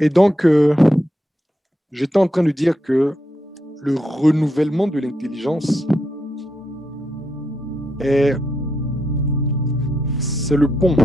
Et donc, j'étais en train de dire que le renouvellement de l'intelligence c'est le pont,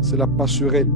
c'est la passerelle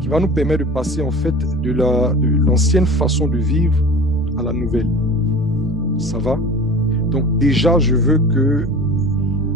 qui va nous permettre de passer en fait de l'ancienne façon de vivre à la nouvelle. Ça va? Donc déjà, je veux que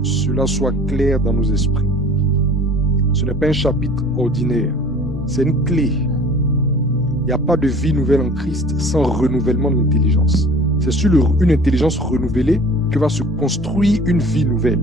cela soit clair dans nos esprits. Ce n'est pas un chapitre ordinaire, c'est une clé. Il n'y a pas de vie nouvelle en Christ sans renouvellement de l'intelligence. C'est sur une intelligence renouvelée que va se construire une vie nouvelle.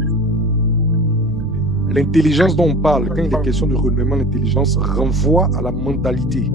L'intelligence dont on parle, quand il est question de renouvellement de l'intelligence, renvoie à la mentalité.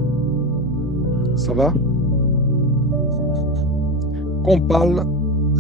Ça va? Quand on parle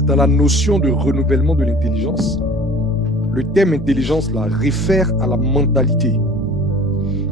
dans la notion de renouvellement de l'intelligence, le terme intelligence là réfère à la mentalité.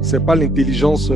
Ce n'est pas l'intelligence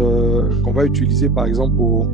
qu'on va utiliser par exemple pour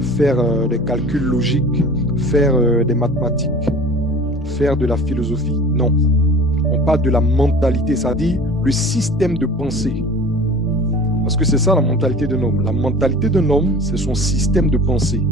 faire des calculs logiques, faire des mathématiques, faire de la philosophie. Non. On parle de la mentalité, c'est-à-dire le système de pensée. Parce que c'est ça la mentalité d'un homme. La mentalité d'un homme, c'est son système de pensée.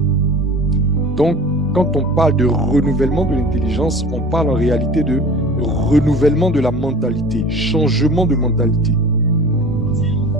Donc, quand on parle de renouvellement de l'intelligence, on parle en réalité de renouvellement de la mentalité, changement de mentalité.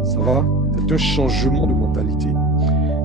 Ça va? C'est un changement de mentalité.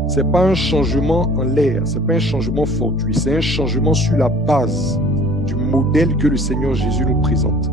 Ce n'est pas un changement en l'air, ce n'est pas un changement fortuit, c'est un changement sur la base du modèle que le Seigneur Jésus nous présente.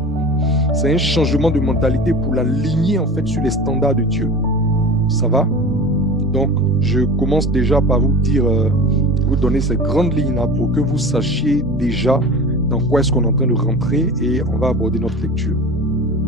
C'est un changement de mentalité pour l'aligner en fait sur les standards de Dieu. Ça va? Donc, je commence déjà par vous dire, vous donner ces grandes lignes-là pour que vous sachiez déjà dans quoi est-ce qu'on est en train de rentrer et on va aborder notre lecture.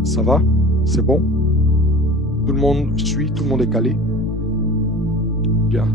Ça va? C'est bon? Tout le monde suit, tout le monde est calé? Bien.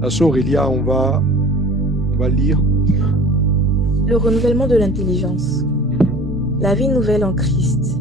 La sœur Aurélia, on va lire. Le renouvellement de l'intelligence. La vie nouvelle en Christ.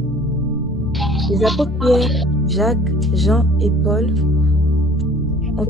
Les apôtres Pierre, Jacques, Jean et Paul ont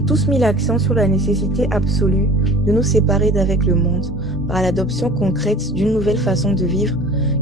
tous mis l'accent sur la nécessité absolue de nous séparer d'avec le monde par l'adoption concrète d'une nouvelle façon de vivre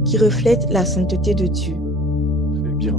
qui reflète la sainteté de Dieu. Très bien.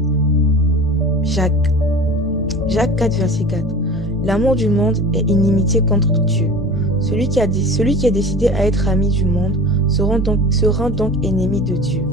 Jacques 4, verset 4. L'amour du monde est inimitié contre Dieu. Celui qui est décidé à être ami du monde se rend donc ennemi de Dieu.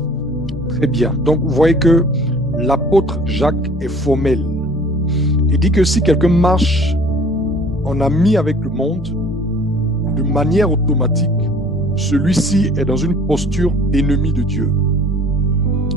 Très bien. Donc, vous voyez que l'apôtre Jacques est formel. Il dit que si quelqu'un marche en ami avec le monde, de manière automatique, celui-ci est dans une posture d'ennemi de Dieu.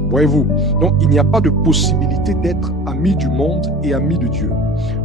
Voyez-vous? Donc, il n'y a pas de possibilité d'être ami du monde et ami de Dieu.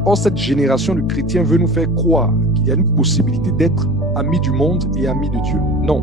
Or, cette génération de chrétiens veut nous faire croire qu'il y a une possibilité d'être ami du monde et ami de Dieu. Non.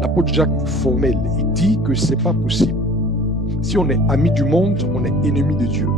L'apôtre Jacques est formel. Il dit que ce n'est pas possible. Si on est ami du monde, on est ennemi de Dieu.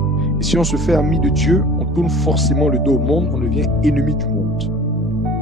Et si on se fait ami de Dieu, on tourne forcément le dos au monde, on devient ennemi du monde.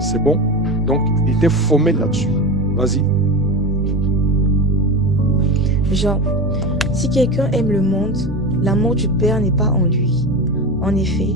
C'est bon? Donc, il était formel là-dessus. Vas-y. Jean, si quelqu'un aime le monde, l'amour du Père n'est pas en lui. En effet,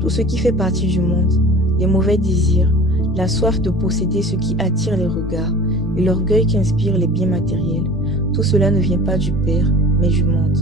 tout ce qui fait partie du monde, les mauvais désirs, la soif de posséder ce qui attire les regards et l'orgueil qui inspire les biens matériels, tout cela ne vient pas du Père, mais du monde.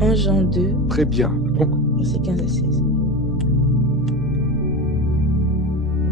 1 Jean 2, Très bien. Donc, verset 15 à 16.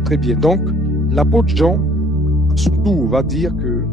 Très bien. Donc, l'apôtre Jean, à son tour, va dire que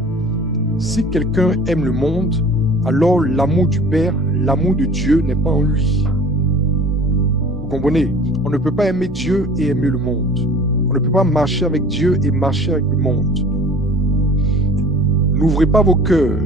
si quelqu'un aime le monde, alors l'amour du Père, l'amour de Dieu n'est pas en lui. Vous comprenez? On ne peut pas aimer Dieu et aimer le monde. On ne peut pas marcher avec Dieu et marcher avec le monde. N'ouvrez pas vos cœurs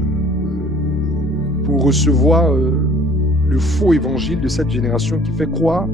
pour recevoir le faux évangile de cette génération qui fait croire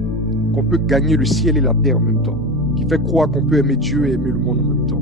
qu'on peut gagner le ciel et la terre en même temps, qui fait croire qu'on peut aimer Dieu et aimer le monde en même temps,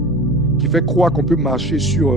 qui fait croire qu'on peut marcher sur...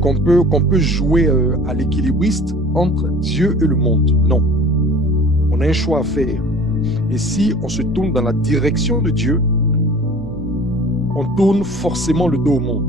qu'on peut jouer à l'équilibriste entre Dieu et le monde. Non. On a un choix à faire. Et si on se tourne dans la direction de Dieu, on tourne forcément le dos au monde.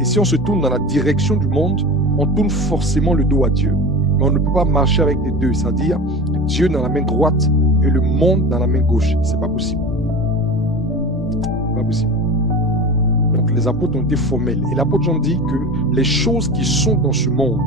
Et si on se tourne dans la direction du monde, on tourne forcément le dos à Dieu. Mais on ne peut pas marcher avec les deux, c'est-à-dire Dieu dans la main droite et le monde dans la main gauche. C'est pas possible. C'est pas possible. Donc les apôtres ont été formels. Et l'apôtre Jean dit que les choses qui sont dans ce monde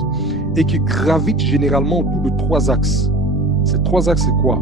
et qui gravitent généralement autour de 3 axes. Ces 3 axes, c'est quoi?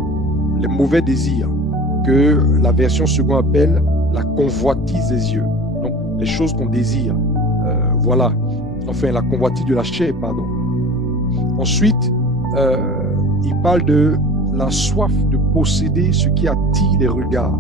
Les mauvais désirs, que la version seconde appelle la convoitise des yeux. Donc les choses qu'on désire. Voilà. Enfin, la convoitise de la chair, pardon. Ensuite, il parle de la soif de posséder ce qui attire les regards.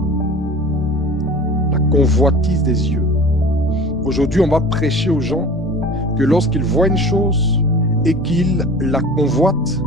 La convoitise des yeux. Aujourd'hui, on va prêcher aux gens que lorsqu'ils voient une chose et qu'ils la convoitent,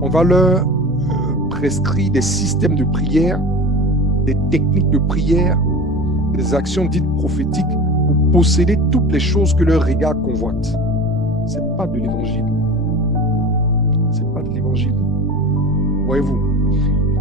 on va leur prescrire des systèmes de prière, des techniques de prière, des actions dites prophétiques pour posséder toutes les choses que leur regard convoite. Ce n'est pas de l'évangile. Ce n'est pas de l'évangile. Voyez-vous.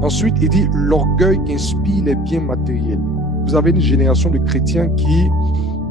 Ensuite, il dit l'orgueil qui inspire les biens matériels. Vous avez une génération de chrétiens qui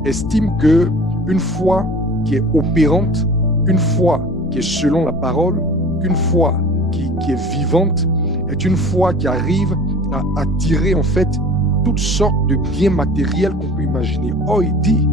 estiment qu'une foi qui est opérante, une foi qui est selon la parole, une foi qui est vivante, est une foi qui arrive à attirer en fait toutes sortes de biens matériels qu'on peut imaginer. Or, il dit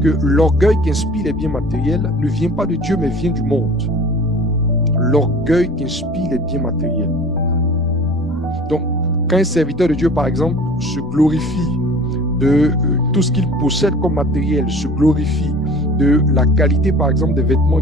que l'orgueil qui inspire les biens matériels ne vient pas de Dieu, mais vient du monde. L'orgueil qui inspire les biens matériels. Donc, quand un serviteur de Dieu, par exemple, se glorifie de tout ce qu'il possède comme matériel, se glorifie de la qualité, par exemple, des vêtements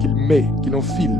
qu'il met, qu'il enfile,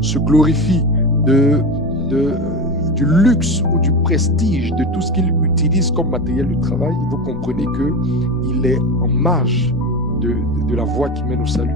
se glorifie du luxe ou du prestige de tout ce qu'il utilise comme matériel de travail, vous comprenez qu'il est en marge de la voie qui mène au salut.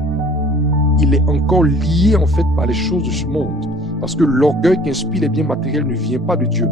Il est encore lié en fait par les choses de ce monde. Parce que l'orgueil qui inspire les biens matériels ne vient pas de Dieu.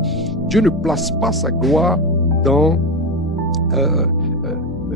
Dieu ne place pas sa gloire dans...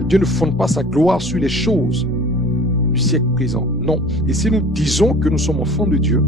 Dieu ne fonde pas sa gloire sur les choses du siècle présent. Non. Et si nous disons que nous sommes enfants de Dieu,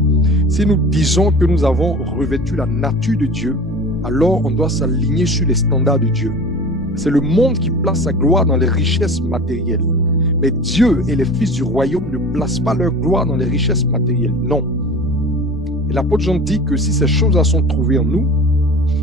si nous disons que nous avons revêtu la nature de Dieu, alors on doit s'aligner sur les standards de Dieu. C'est le monde qui place sa gloire dans les richesses matérielles. Mais Dieu et les fils du royaume ne placent pas leur gloire dans les richesses matérielles. Non. Et l'apôtre Jean dit que si ces choses-là sont trouvées en nous,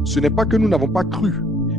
ce n'est pas que nous n'avons pas cru,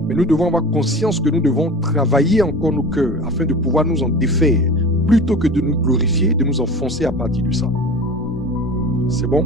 mais nous devons avoir conscience que nous devons travailler encore nos cœurs afin de pouvoir nous en défaire, plutôt que de nous glorifier, de nous enfoncer à partir de ça. C'est bon?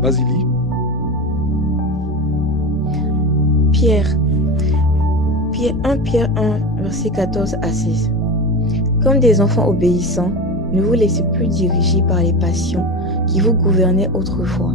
Vas-y, lis.1 Pierre 1, verset 14 à 16. Comme des enfants obéissants, ne vous laissez plus diriger par les passions qui vous gouvernaient autrefois,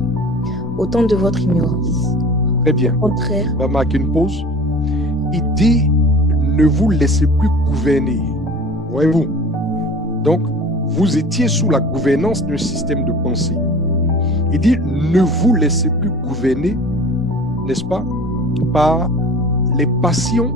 au temps de votre ignorance. Très bien. Au contraire, on va marquer une pause. Il dit, ne vous laissez plus gouverner. Voyez-vous? Donc, vous étiez sous la gouvernance d'un système de pensée. Il dit, ne vous laissez plus gouverner, n'est-ce pas, par les passions.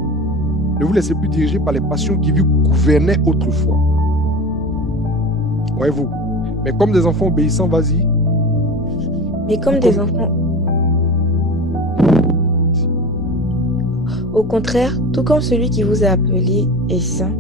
Ne vous laissez plus diriger par les passions qui vous gouvernaient autrefois. Voyez-vous? Mais comme des enfants obéissants, vas-y. Mais comme des enfants... Au contraire, tout comme celui qui vous a appelé est saint,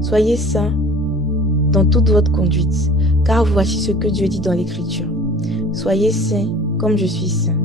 soyez saints dans toute votre conduite, car voici ce que Dieu dit dans l'Écriture. Soyez saints comme je suis saint.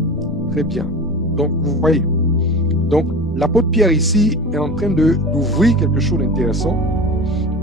Très bien. Donc, vous voyez. Donc, l'apôtre Pierre ici est en train d'ouvrir quelque chose d'intéressant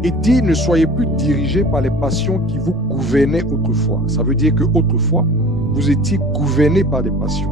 et dit ne soyez plus dirigés par les passions qui vous gouvernaient autrefois. Ça veut dire qu'autrefois, vous étiez gouvernés par des passions.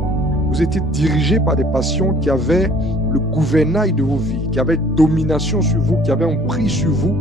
Vous étiez dirigés par des passions qui avaient le gouvernail de vos vies, qui avaient domination sur vous, qui avaient emprise sur vous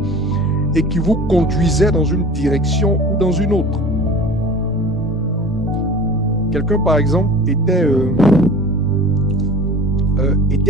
et qui vous conduisaient dans une direction ou dans une autre. Quelqu'un, par exemple, était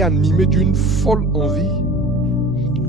animé d'une folle envie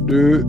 de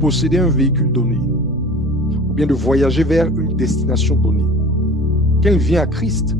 posséder un véhicule donné ou bien de voyager vers une destination donnée. Quand il vient à Christ,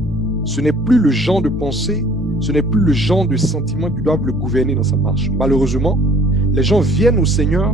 ce n'est plus le genre de pensée, ce n'est plus le genre de sentiments qui doivent le gouverner dans sa marche. Malheureusement, les gens viennent au Seigneur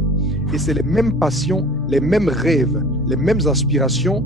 et c'est les mêmes passions, les mêmes rêves, les mêmes aspirations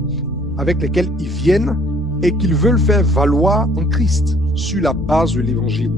avec lesquelles ils viennent et qu'ils veulent faire valoir en Christ sur la base de l'Évangile.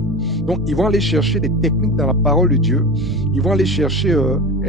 Donc, ils vont aller chercher des techniques dans la parole de Dieu, ils vont aller chercher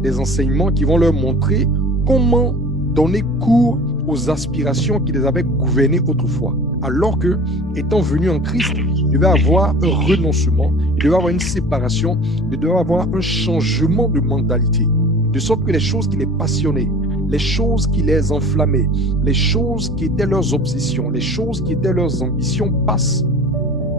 des enseignements qui vont leur montrer comment donner cours aux aspirations qui les avaient gouvernés autrefois. Alors que, étant venu en Christ, il devait avoir un renoncement, il devait avoir une séparation, il devait avoir un changement de mentalité, de sorte que les choses qui les passionnaient, les choses qui les enflammaient, les choses qui étaient leurs obsessions, les choses qui étaient leurs ambitions passent,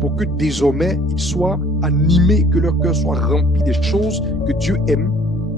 pour que désormais ils soient animés, que leur cœur soit rempli des choses que Dieu aime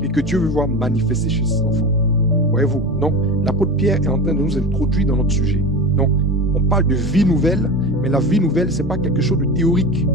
et que Dieu veut voir manifester chez ses enfants. Voyez-vous? Donc, l'apôtre Pierre est en train de nous introduire dans notre sujet. Donc, on parle de vie nouvelle, mais la vie nouvelle, ce n'est pas quelque chose de théorique.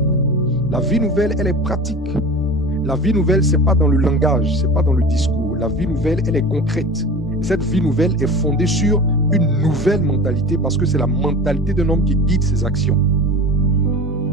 La vie nouvelle, elle est pratique. La vie nouvelle, ce n'est pas dans le langage, ce n'est pas dans le discours. La vie nouvelle, elle est concrète. Et cette vie nouvelle est fondée sur une nouvelle mentalité, parce que c'est la mentalité d'un homme qui guide ses actions.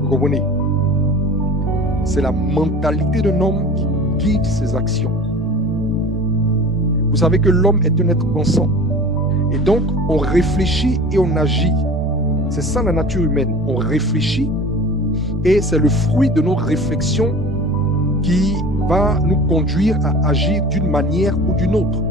Vous comprenez? C'est la mentalité d'un homme qui guide ses actions. Vous savez que l'homme est un être pensant. Et donc, on réfléchit et on agit. C'est ça la nature humaine. On réfléchit et c'est le fruit de nos réflexions qui va nous conduire à agir d'une manière ou d'une autre.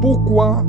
Pourquoi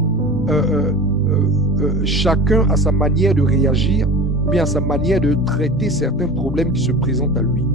chacun a sa manière de réagir ou bien sa manière de traiter certains problèmes qui se présentent à lui?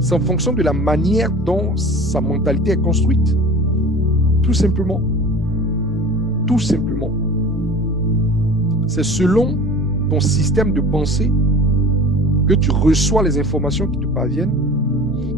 C'est en fonction de la manière dont sa mentalité est construite. Tout simplement. Tout simplement. C'est selon ton système de pensée que tu reçois les informations qui te parviennent,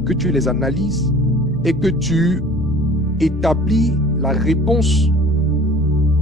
que tu les analyses et que tu établis la réponse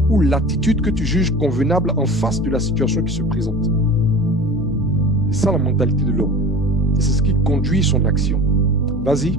ou l'attitude que tu juges convenable en face de la situation qui se présente. C'est ça la mentalité de l'homme. Et c'est ce qui conduit son action. Vas-y,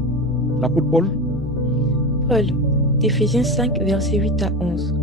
l'apôtre Paul. Paul, Éphésiens 5, versets 8 à 11.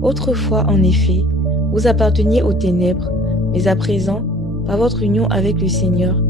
Autrefois, en effet, vous apparteniez aux ténèbres, mais à présent, par votre union avec le Seigneur,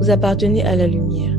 vous appartenez à la lumière.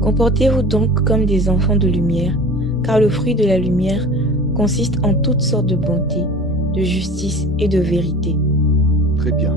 Comportez-vous donc comme des enfants de lumière, car le fruit de la lumière consiste en toutes sortes de bonté, de justice et de vérité. Très bien.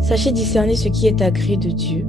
Sachez discerner ce qui est agréé de Dieu,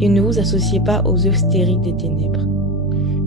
et ne vous associez pas aux œuvres stériles des ténèbres.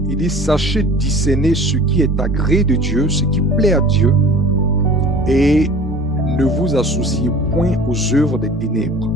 Il dit, sachez discerner ce qui est agréé de Dieu, ce qui plaît à Dieu, et ne vous associez point aux œuvres des ténèbres.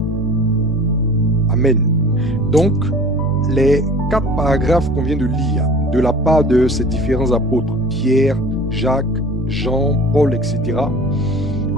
Amen. Donc, les 4 paragraphes qu'on vient de lire, de la part de ces différents apôtres, Pierre, Jacques, Jean, Paul, etc.,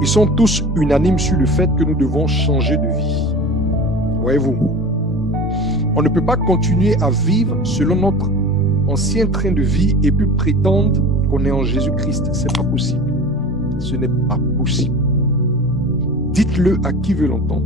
ils sont tous unanimes sur le fait que nous devons changer de vie. Voyez-vous, on ne peut pas continuer à vivre selon notre ancien train de vie et puis prétendre qu'on est en Jésus-Christ. Ce n'est pas possible. Ce n'est pas possible. Dites-le à qui veut l'entendre.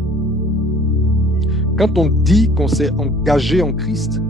Quand on dit qu'on s'est engagé en Christ,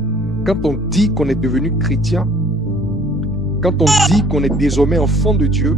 quand on dit qu'on est devenu chrétien, quand on dit qu'on est désormais enfant de Dieu,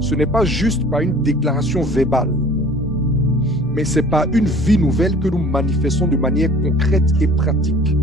ce n'est pas juste par une déclaration verbale, mais c'est par une vie nouvelle que nous manifestons de manière concrète et pratique.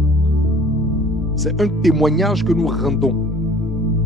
C'est un témoignage que nous rendons.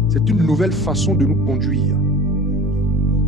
C'est une nouvelle façon de nous conduire.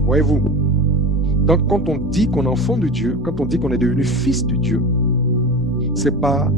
Voyez-vous? Donc, quand on dit qu'on est enfant de Dieu, quand on dit qu'on est devenu fils de Dieu, c'est pas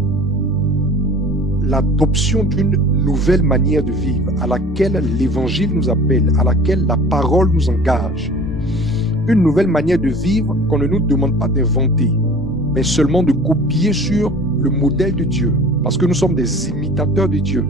l'adoption d'une nouvelle manière de vivre à laquelle l'évangile nous appelle, à laquelle la parole nous engage. Une nouvelle manière de vivre qu'on ne nous demande pas d'inventer, mais seulement de copier sur le modèle de Dieu, parce que nous sommes des imitateurs de Dieu.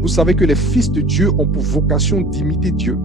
Vous savez que les fils de Dieu ont pour vocation d'imiter Dieu.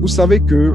Vous savez que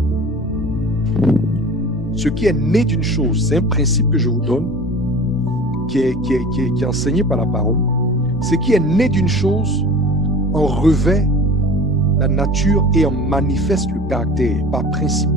ce qui est né d'une chose, c'est un principe que je vous donne, qui est enseigné par la parole. Ce qui est né d'une chose en revêt la nature et en manifeste le caractère par principe.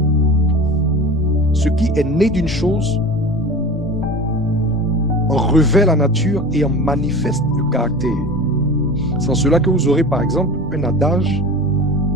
Ce qui est né d'une chose en revêt la nature et en manifeste le caractère. C'est en cela que vous aurez par exemple un adage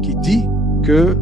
qui dit que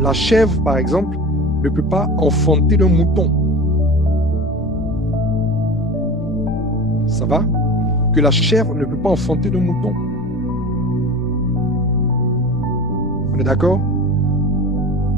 la chèvre par exemple ne peut pas enfanter d'un mouton. Ça va? Que la chèvre ne peut pas enfanter d'un mouton. On est d'accord?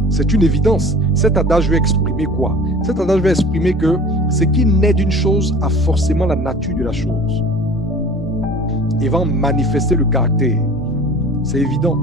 C'est une évidence. Cet adage veut exprimer quoi? Cet adage veut exprimer que ce qui naît d'une chose a forcément la nature de la chose. Et va en manifester le caractère. C'est évident.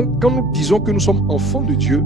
Donc, quand nous disons que nous sommes enfants de Dieu,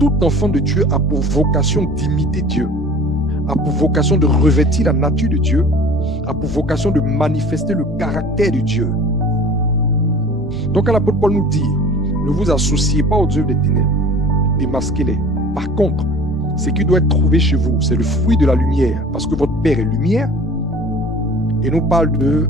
tout enfant de Dieu a pour vocation d'imiter Dieu, a pour vocation de revêtir la nature de Dieu, a pour vocation de manifester le caractère de Dieu. Donc, quand l'apôtre Paul nous dit, ne vous associez pas aux œuvres des ténèbres, démasquez-les. Par contre, ce qui doit être trouvé chez vous, c'est le fruit de la lumière, parce que votre Père est lumière, et nous parle de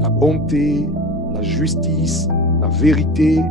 la bonté, la justice, la vérité,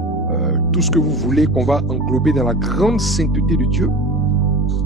tout ce que vous voulez qu'on va englober dans la grande sainteté de Dieu.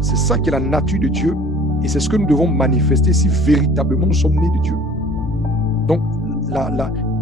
C'est ça qui est la nature de Dieu, et c'est ce que nous devons manifester si véritablement nous sommes nés de Dieu. Donc,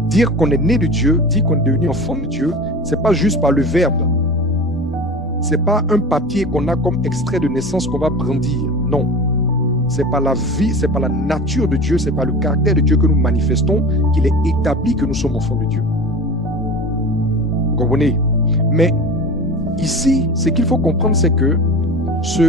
dire qu'on est né de Dieu, dire qu'on est devenu enfant de Dieu, c'est pas juste par le verbe. C'est pas un papier qu'on a comme extrait de naissance qu'on va brandir. Non. C'est pas la vie, c'est pas la nature de Dieu, c'est pas le caractère de Dieu que nous manifestons qu'il est établi que nous sommes enfants de Dieu. Vous comprenez? Mais ici, ce qu'il faut comprendre, c'est que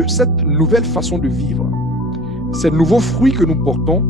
cette nouvelle façon de vivre, ces nouveaux fruits que nous portons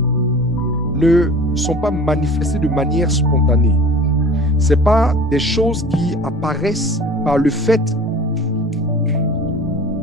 ne sont pas manifestés de manière spontanée. Ce n'est pas des choses qui apparaissent par le fait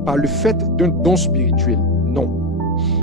d'un don spirituel. Non.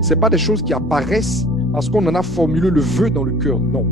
Ce n'est pas des choses qui apparaissent parce qu'on en a formulé le vœu dans le cœur. Non.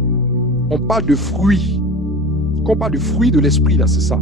On parle de fruits. Quand on parle de fruits de l'esprit, là, c'est ça.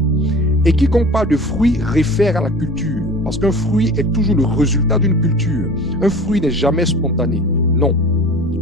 Et quiconque parle de fruits réfère à la culture. Parce qu'un fruit est toujours le résultat d'une culture. Un fruit n'est jamais spontané. Non.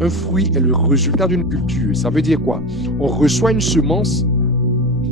Un fruit est le résultat d'une culture. Ça veut dire quoi? On reçoit une semence,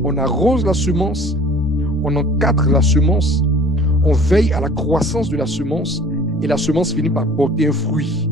on arrose la semence, on encadre la semence, on veille à la croissance de la semence et la semence finit par porter un fruit.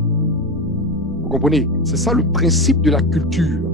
Vous comprenez? C'est ça le principe de la culture.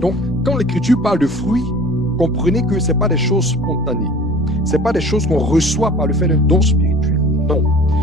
Donc, quand l'Écriture parle de fruits, comprenez que ce n'est pas des choses spontanées. Ce n'est pas des choses qu'on reçoit par le fait d'un don spirituel. Non.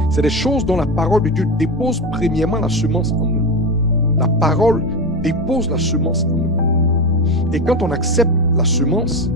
C'est des choses dont la parole de Dieu dépose premièrement la semence en nous. La parole dépose la semence en nous. Et quand on accepte la semence,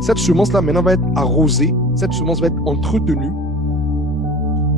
cette semence-là maintenant va être arrosée, cette semence va être entretenue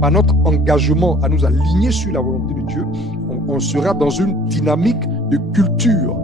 par notre engagement à nous aligner sur la volonté de Dieu. On sera dans une dynamique de culture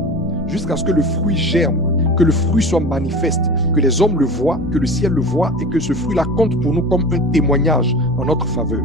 jusqu'à ce que le fruit germe, que le fruit soit manifeste, que les hommes le voient, que le ciel le voit et que ce fruit-là compte pour nous comme un témoignage en notre faveur.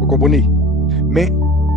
Vous comprenez? Mais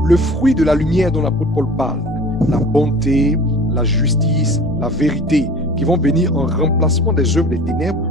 le fruit de la lumière dont l'apôtre Paul parle, la bonté, la justice, la vérité, qui vont venir en remplacement des œuvres des ténèbres,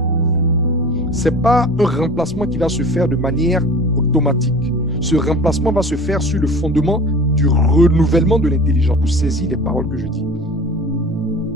ce n'est pas un remplacement qui va se faire de manière automatique. Ce remplacement va se faire sur le fondement du renouvellement de l'intelligence. Vous saisissez les paroles que je dis.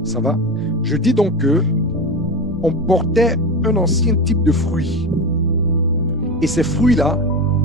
Ça va? Je dis donc que on portait un ancien type de fruit. Et ces fruits-là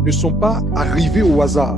ne sont pas arrivés au hasard.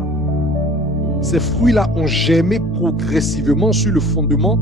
Ces fruits-là ont germé progressivement sur le fondement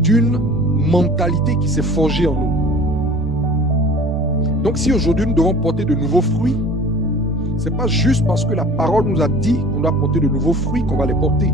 d'une mentalité qui s'est forgée en nous. Donc si aujourd'hui nous devons porter de nouveaux fruits, ce n'est pas juste parce que la parole nous a dit qu'on doit porter de nouveaux fruits qu'on va les porter.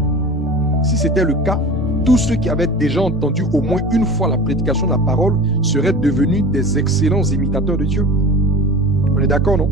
Si c'était le cas, tous ceux qui avaient déjà entendu au moins une fois la prédication de la parole seraient devenus des excellents imitateurs de Dieu. On est d'accord, non?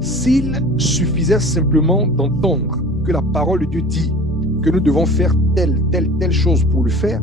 S'il suffisait simplement d'entendre que la parole de Dieu dit que nous devons faire telle chose pour le faire,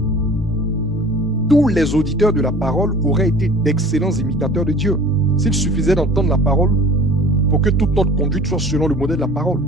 tous les auditeurs de la parole auraient été d'excellents imitateurs de Dieu. S'il suffisait d'entendre la parole pour que toute notre conduite soit selon le modèle de la parole.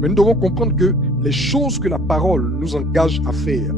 Mais nous devons comprendre que les choses que la parole nous engage à faire,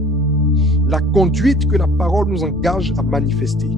la conduite que la parole nous engage à manifester,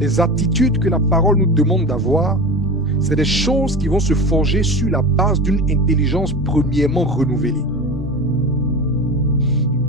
les attitudes que la parole nous demande d'avoir, c'est des choses qui vont se forger sur la base d'une intelligence premièrement renouvelée.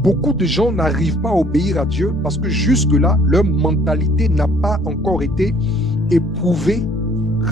Beaucoup de gens n'arrivent pas à obéir à Dieu parce que jusque-là, leur mentalité n'a pas encore été éprouvée,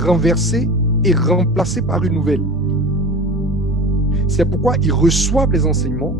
renversée et remplacée par une nouvelle. C'est pourquoi ils reçoivent les enseignements,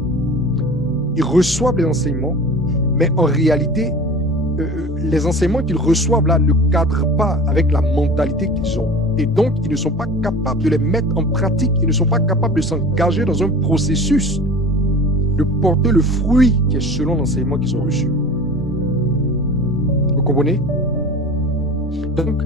mais en réalité, les enseignements qu'ils reçoivent là ne cadrent pas avec la mentalité qu'ils ont. Et donc, ils ne sont pas capables de les mettre en pratique, ils ne sont pas capables de s'engager dans un processus de porter le fruit qui est selon l'enseignement qu'ils ont reçu. Vous comprenez? Donc,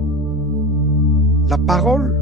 la parole,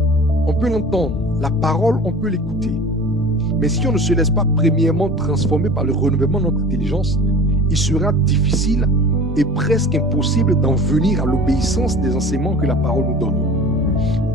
on peut l'entendre. La parole, on peut l'écouter. Mais si on ne se laisse pas premièrement transformer par le renouvellement de notre intelligence, il sera difficile et presque impossible d'en venir à l'obéissance des enseignements que la parole nous donne.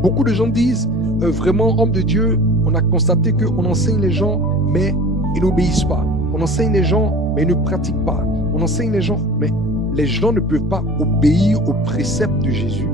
Beaucoup de gens disent, vraiment, homme de Dieu, on a constaté qu'on enseigne les gens, mais ils n'obéissent pas. On enseigne les gens, mais ils ne pratiquent pas. On enseigne les gens, mais les gens ne peuvent pas obéir aux préceptes de Jésus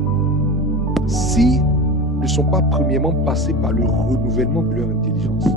s'ils ne sont pas premièrement passés par le renouvellement de leur intelligence.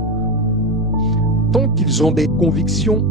Tant qu'ils ont des convictions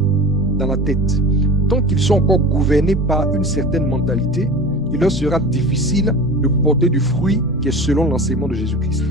dans la tête, tant qu'ils sont encore gouvernés par une certaine mentalité, il leur sera difficile de porter du fruit qui est selon l'enseignement de Jésus-Christ.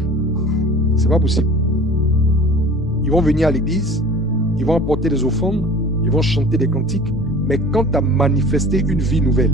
Ce n'est pas possible. Ils vont venir à l'église, ils vont apporter des offrandes, ils vont chanter des cantiques, mais quant à manifester une vie nouvelle,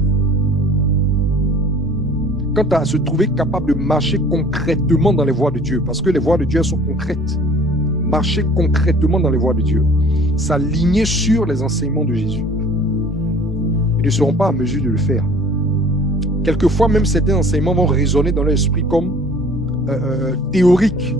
quant à se trouver capable de marcher concrètement dans les voies de Dieu, parce que les voies de Dieu sont concrètes, marcher concrètement dans les voies de Dieu, s'aligner sur les enseignements de Jésus, ils ne seront pas en mesure de le faire. Quelquefois, même certains enseignements vont résonner dans leur esprit comme théoriques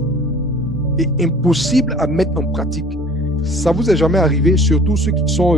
et impossibles à mettre en pratique. Ça vous est jamais arrivé, surtout ceux qui sont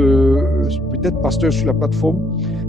peut-être pasteurs sur la plateforme,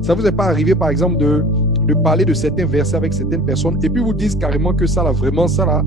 ça vous est pas arrivé, par exemple, de parler de certains versets avec certaines personnes et puis vous disent carrément que ça là, vraiment, ça là,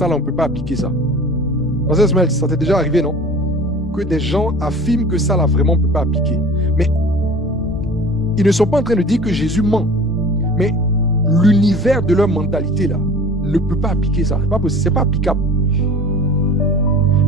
on ne peut pas appliquer ça. Ça t'est déjà arrivé, non? Que des gens affirment que ça là, vraiment, on ne peut pas appliquer. Mais ils ne sont pas en train de dire que Jésus ment. Mais l'univers de leur mentalité là ne peut pas appliquer ça. C'est pas possible, c'est pas applicable.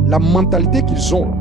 La mentalité qu'ils ont là,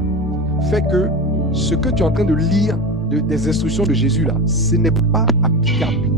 fait que ce que tu es en train de lire des instructions de Jésus là, ce n'est pas applicable.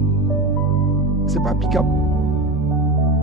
C'est pas applicable.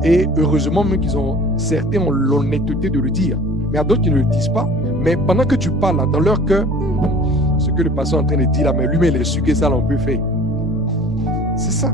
Et heureusement même certains ont l'honnêteté de le dire, mais il y a d'autres qui ne le disent pas. Mais pendant que tu parles là, dans leur cœur, ce que le pasteur est en train de dire là, mais lui-même il est sûr que ça là on peut faire. C'est ça.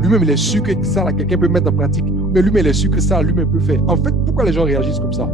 Lui-même il est sûr que ça là quelqu'un peut mettre en pratique. Mais lui-même il est sûr que ça lui-même peut faire. En fait, pourquoi les gens réagissent comme ça?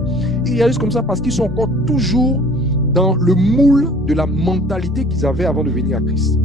Ils réagissent comme ça parce qu'ils sont encore toujours dans le moule de la mentalité qu'ils avaient avant de venir à Christ.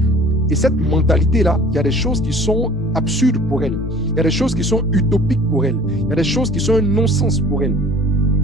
Et cette mentalité-là, il y a des choses qui sont absurdes pour elle. Il y a des choses qui sont utopiques pour elle. Il y a des choses qui sont un non-sens pour elle.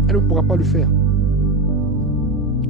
Elle ne pourra pas le faire.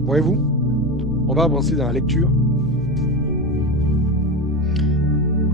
Voyez-vous? On va avancer dans la lecture.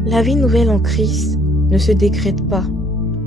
La vie nouvelle en Christ ne se décrète pas,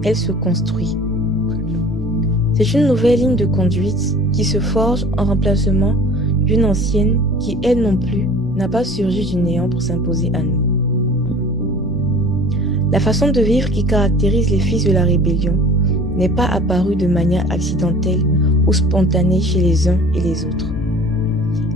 elle se construit. Très bien. C'est une nouvelle ligne de conduite qui se forge en remplacement d'une ancienne qui, elle non plus, n'a pas surgi du néant pour s'imposer à nous. La façon de vivre qui caractérise les fils de la rébellion n'est pas apparue de manière accidentelle ou spontanée chez les uns et les autres.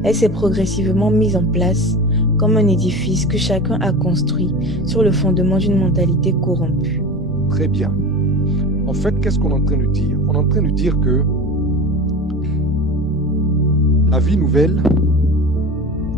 Elle s'est progressivement mise en place comme un édifice que chacun a construit sur le fondement d'une mentalité corrompue. Très bien. En fait, qu'est-ce qu'on est en train de dire? On est en train de dire que la vie nouvelle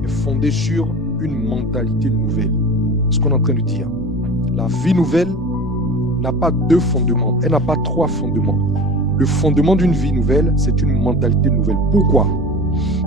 est fondée sur une mentalité nouvelle. C'est ce qu'on est en train de dire. La vie nouvelle n'a pas deux fondements, elle n'a pas trois fondements. Le fondement d'une vie nouvelle, c'est une mentalité nouvelle. Pourquoi?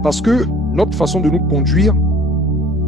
Parce que notre façon de nous conduire,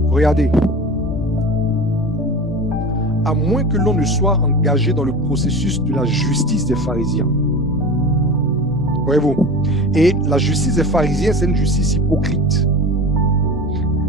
regardez, à moins que l'on ne soit engagé dans le processus de la justice des pharisiens. Voyez-vous? Et la justice des pharisiens, c'est une justice hypocrite.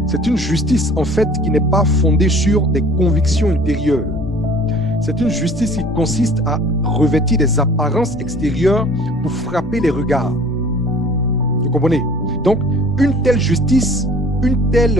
C'est une justice, en fait, qui n'est pas fondée sur des convictions intérieures. C'est une justice qui consiste à revêtir des apparences extérieures pour frapper les regards. Vous comprenez? Donc, une telle justice, une telle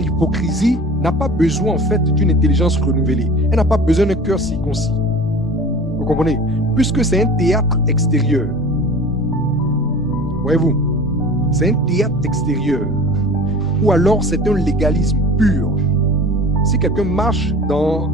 hypocrisie n'a pas besoin, en fait, d'une intelligence renouvelée. Elle n'a pas besoin d'un cœur circoncis. Vous comprenez? Puisque c'est un théâtre extérieur. Voyez-vous? C'est un théâtre extérieur. Ou alors c'est un légalisme pur. Si quelqu'un marche dans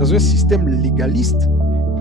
un système légaliste,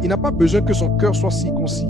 il n'a pas besoin que son cœur soit circoncis.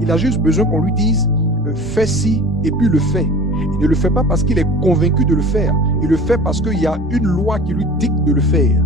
Il a juste besoin qu'on lui dise « fais ci » et puis le fait. Il ne le fait pas parce qu'il est convaincu de le faire. Il le fait parce qu'il y a une loi qui lui dicte de le faire.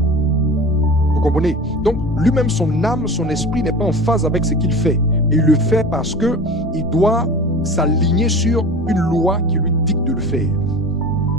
Vous comprenez? Donc, lui-même, son âme, son esprit n'est pas en phase avec ce qu'il fait. Il le fait parce qu'il doit s'aligner sur une loi qui lui dicte de le faire.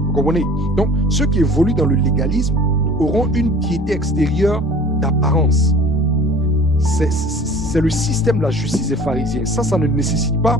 Vous comprenez? Donc, ceux qui évoluent dans le légalisme auront une piété extérieure d'apparence. c'est le système de la justice des pharisiens. Ça ne nécessite pas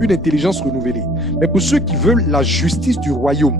une intelligence renouvelée. Mais pour ceux qui veulent la justice du royaume,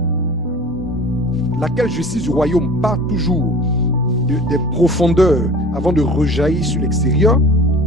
laquelle justice du royaume part toujours des profondeurs avant de rejaillir sur l'extérieur,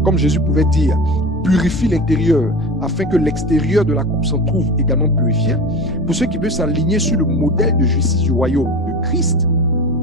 comme Jésus pouvait dire, purifie l'intérieur afin que l'extérieur de la coupe s'en trouve également purifié. Pour ceux qui veulent s'aligner sur le modèle de justice du royaume de Christ,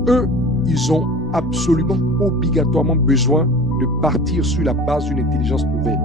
eux, ils ont absolument obligatoirement besoin de partir sur la base d'une intelligence nouvelle.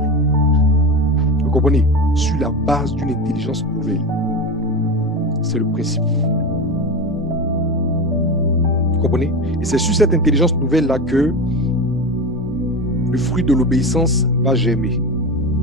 Vous comprenez? Sur la base d'une intelligence nouvelle. C'est le principe. Vous comprenez? Et c'est sur cette intelligence nouvelle-là que le fruit de l'obéissance va germer.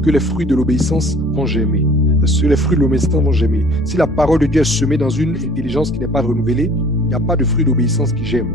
Que les fruits de l'obéissance vont germer. Les fruits de l'obéissance vont germer. Si la parole de Dieu est semée dans une intelligence qui n'est pas renouvelée, il n'y a pas de fruit d'obéissance qui germe.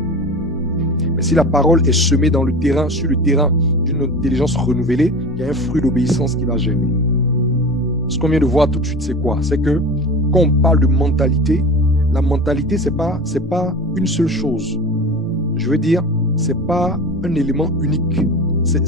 Mais si la parole est semée dans le terrain, sur le terrain d'une intelligence renouvelée, il y a un fruit d'obéissance qui va germer. Ce qu'on vient de voir tout de suite, c'est quoi? C'est que quand on parle de mentalité, la mentalité, c'est pas une seule chose. Je veux dire, c'est pas un élément unique. C'est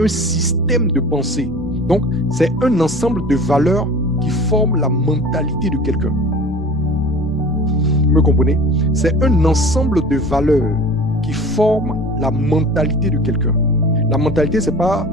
un système de pensée. Donc, c'est un ensemble de valeurs qui forment la mentalité de quelqu'un. Vous me comprenez? C'est un ensemble de valeurs qui forment la mentalité de quelqu'un. La mentalité, ce n'est pas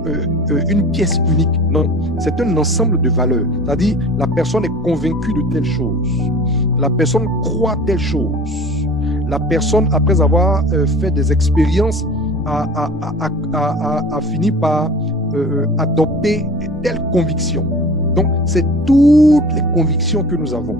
une pièce unique, non. C'est un ensemble de valeurs. C'est-à-dire, la personne est convaincue de telle chose. La personne croit telle chose. La personne, après avoir fait des expériences, a fini par adopter telle conviction. Donc, c'est toutes les convictions que nous avons,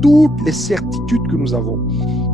toutes les certitudes que nous avons.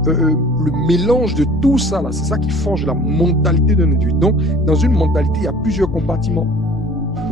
Le mélange de tout ça, là, c'est ça qui forge la mentalité d'un individu. Donc, dans une mentalité, il y a plusieurs compartiments.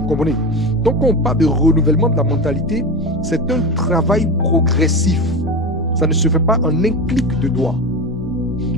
Vous comprenez? Donc, quand on parle de renouvellement de la mentalité, c'est un travail progressif. Ça ne se fait pas en un clic de doigt.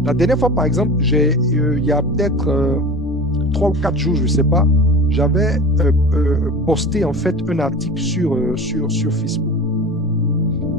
La dernière fois, par exemple, il y a peut-être 3 ou 4 jours, je ne sais pas, j'avais posté en fait un article sur Facebook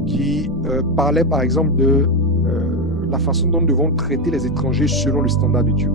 qui parlait par exemple de la façon dont nous devons traiter les étrangers selon le standard de Dieu.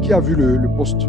Qui a vu le post?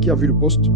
Qui a vu le post?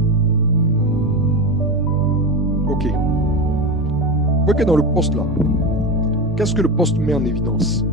Ok. Vous voyez que dans le post là, qu'est-ce que le post met en évidence?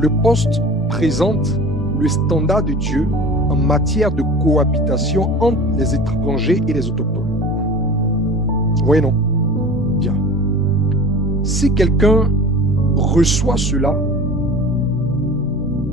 Le post présente le standard de Dieu en matière de cohabitation entre les étrangers et les autochtones. Vous voyez, non? Bien. Si quelqu'un reçoit cela,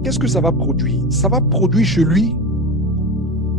qu'est-ce que ça va produire? Ça va produire chez lui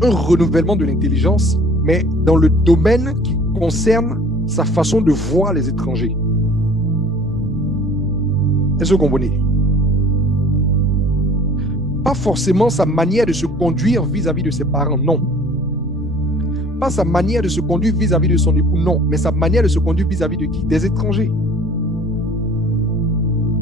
un renouvellement de l'intelligence, mais dans le domaine qui concerne sa façon de voir les étrangers. Est-ce que vous comprenez? Pas forcément sa manière de se conduire vis-à-vis de ses parents, non. Pas sa manière de se conduire vis-à-vis de son époux, non. Mais sa manière de se conduire vis-à-vis de qui? Des étrangers.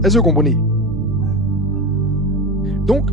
Est-ce que vous comprenez? Donc,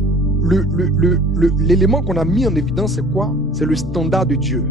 l'élément qu'on a mis en évidence, c'est quoi? C'est le standard de Dieu.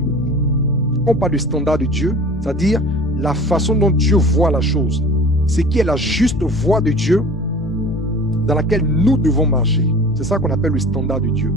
Quand on parle de standard de Dieu, c'est-à-dire la façon dont Dieu voit la chose. C'est qui est la juste voie de Dieu dans laquelle nous devons marcher. C'est ça qu'on appelle le standard de Dieu.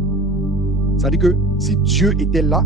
C'est-à-dire que si Dieu était là,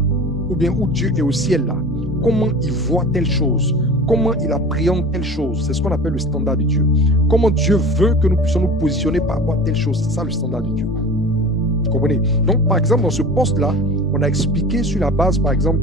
ou bien où Dieu est au ciel là, comment il voit telle chose, comment il appréhende telle chose, c'est ce qu'on appelle le standard de Dieu. Comment Dieu veut que nous puissions nous positionner par rapport à telle chose, c'est ça le standard de Dieu. Vous comprenez? Donc, par exemple, dans ce poste-là, on a expliqué sur la base, par exemple,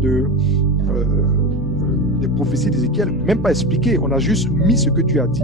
des prophéties d'Ézéchiel, même pas expliqué, on a juste mis ce que Dieu a dit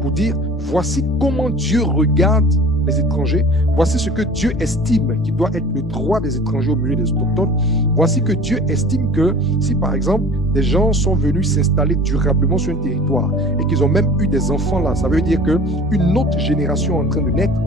pour dire, voici comment Dieu regarde les étrangers, voici ce que Dieu estime qui doit être le droit des étrangers au milieu des autochtones, voici que Dieu estime que si par exemple des gens sont venus s'installer durablement sur un territoire et qu'ils ont même eu des enfants là, ça veut dire qu'une autre génération est en train de naître,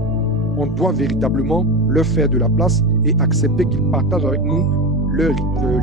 on doit véritablement leur faire de la place et accepter qu'ils partagent avec nous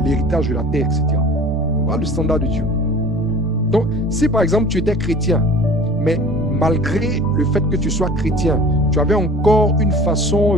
l'héritage de la terre, etc. Voilà le standard de Dieu. Donc, si par exemple tu étais chrétien, mais malgré le fait que tu sois chrétien, tu avais encore une façon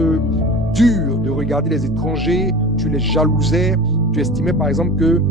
dure de regarder les étrangers, tu les jalousais, tu estimais par exemple que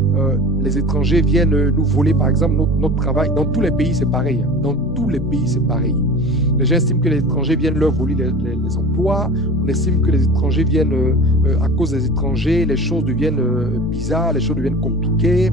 les étrangers viennent nous voler, par exemple, notre travail. Dans tous les pays, c'est pareil. Dans tous les pays, c'est pareil. Les gens estiment que les étrangers viennent leur voler les emplois. On estime que les étrangers viennent, à cause des étrangers, les choses deviennent bizarres, les choses deviennent compliquées.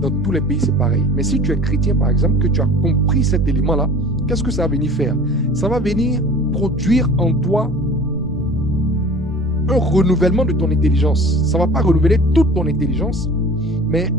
Dans tous les pays, c'est pareil. Mais si tu es chrétien, par exemple, que tu as compris cet élément-là, qu'est-ce que ça va venir faire? Ça va venir produire en toi un renouvellement de ton intelligence. Ça ne va pas renouveler toute ton intelligence, mais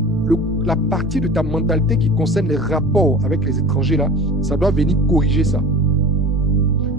la partie de ta mentalité qui concerne les rapports avec les étrangers, là, ça doit venir corriger ça.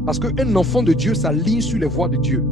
Parce qu'un enfant de Dieu s'aligne sur les voies de Dieu.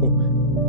Bon.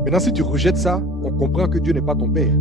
Maintenant, si tu rejettes ça, on comprend que Dieu n'est pas ton père.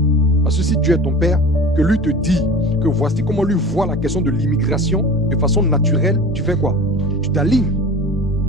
Parce que si Dieu est ton père, que lui te dit que voici comment lui voit la question de l'immigration de façon naturelle, tu fais quoi? Tu t'alignes.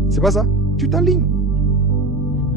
C'est pas ça? Tu t'alignes.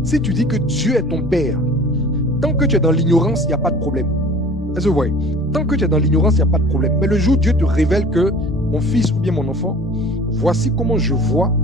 Si tu dis que Dieu est ton père, tant que tu es dans l'ignorance, il n'y a pas de problème. Est-ce que vous voyez? Tant que tu es dans l'ignorance, il n'y a pas de problème. Mais le jour où Dieu te révèle que mon fils ou bien mon enfant, voici comment je vois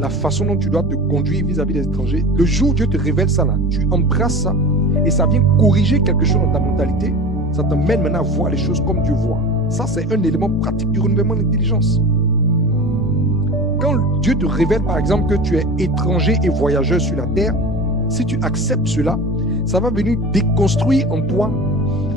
la façon dont tu dois te conduire vis-à-vis des étrangers. Le jour où Dieu te révèle ça, là, tu embrasses ça et ça vient corriger quelque chose dans ta mentalité. Ça t'emmène maintenant à voir les choses comme Dieu voit. Ça, c'est un élément pratique du renouvellement de l'intelligence. Quand Dieu te révèle, par exemple, que tu es étranger et voyageur sur la terre, si tu acceptes cela, ça va venir déconstruire en toi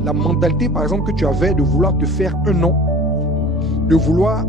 la mentalité, par exemple, que tu avais de vouloir te faire un nom, de vouloir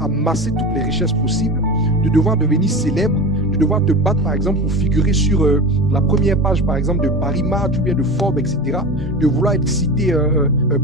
amasser toutes les richesses possibles, de devoir devenir célèbre, de devoir te battre, par exemple, pour figurer sur la première page, par exemple, de Paris Match ou bien de Forbes, etc., de vouloir être cité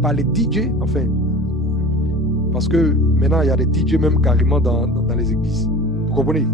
par les DJ, enfin, parce que maintenant, il y a des DJ même carrément dans les églises. Vous comprenez?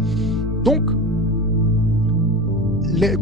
Donc,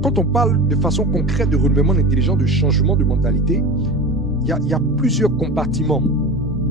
quand on parle de façon concrète de renouvellement d'intelligence, de changement de mentalité, il y a plusieurs compartiments.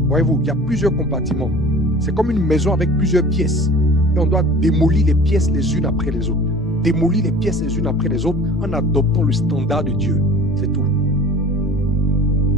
Voyez-vous, il y a plusieurs compartiments. C'est comme une maison avec plusieurs pièces. Et on doit démolir les pièces les unes après les autres. Démolir les pièces les unes après les autres en adoptant le standard de Dieu. C'est tout.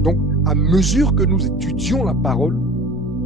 Donc, à mesure que nous étudions la parole,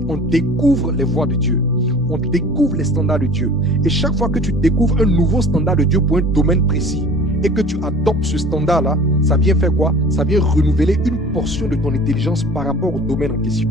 on découvre les voies de Dieu. On découvre les standards de Dieu. Et chaque fois que tu découvres un nouveau standard de Dieu pour un domaine précis et que tu adoptes ce standard-là, ça vient faire quoi? Ça vient renouveler une portion de ton intelligence par rapport au domaine en question.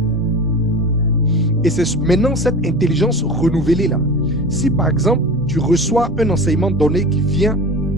Et c'est maintenant cette intelligence renouvelée-là. Si par exemple, tu reçois un enseignement donné qui vient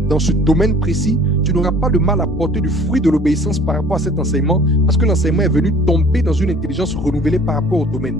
dans ce domaine précis, tu n'auras pas de mal à porter du fruit de l'obéissance par rapport à cet enseignement parce que l'enseignement est venu tomber dans une intelligence renouvelée par rapport au domaine.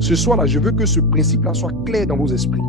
Ce soir-là, je veux que ce principe-là soit clair dans vos esprits.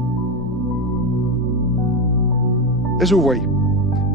Est-ce que vous voyez?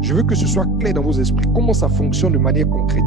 Je veux que ce soit clair dans vos esprits. Comment ça fonctionne de manière concrète?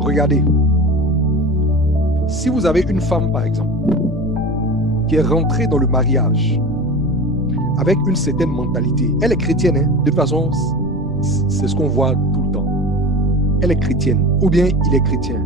Regardez. Si vous avez une femme, par exemple, qui est rentrée dans le mariage avec une certaine mentalité, elle est chrétienne, hein? De toute façon, c'est ce qu'on voit tout le temps. Elle est chrétienne, ou bien il est chrétien.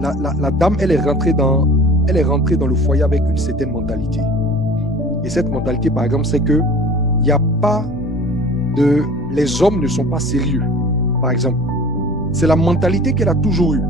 La dame, elle est rentrée dans le foyer avec une certaine mentalité. Et cette mentalité, par exemple, c'est que il n'y a pas de... Les hommes ne sont pas sérieux, par exemple. C'est la mentalité qu'elle a toujours eue.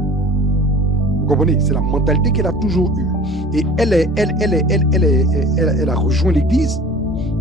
Vous comprenez? C'est la mentalité qu'elle a toujours eue. Et elle a rejoint l'église.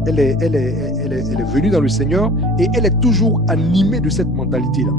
Elle est venue dans le Seigneur et elle est toujours animée de cette mentalité-là.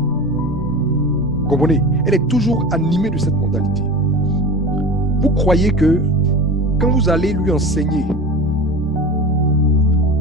Vous comprenez? Elle est toujours animée de cette mentalité. Vous croyez que quand vous allez lui enseigner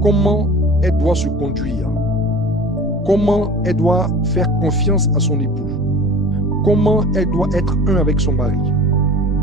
comment elle doit se conduire, comment elle doit faire confiance à son époux, comment elle doit être un avec son mari,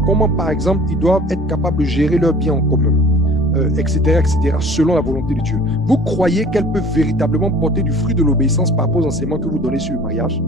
comment par exemple ils doivent être capables de gérer leurs biens en commun, etc., selon la volonté de Dieu. Vous croyez qu'elle peut véritablement porter du fruit de l'obéissance par rapport aux enseignements que vous donnez sur le mariage?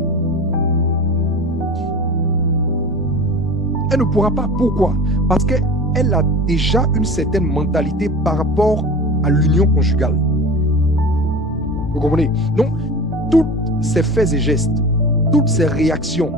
Elle ne pourra pas. Pourquoi? Parce qu'elle a déjà une certaine mentalité par rapport à l'union conjugale. Vous comprenez? Donc, tous ses faits et gestes, toutes ses réactions,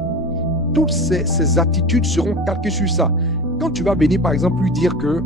toutes ses attitudes seront calquées sur ça. Quand tu vas venir, par exemple, lui dire que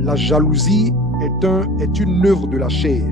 la jalousie est une œuvre de la chair,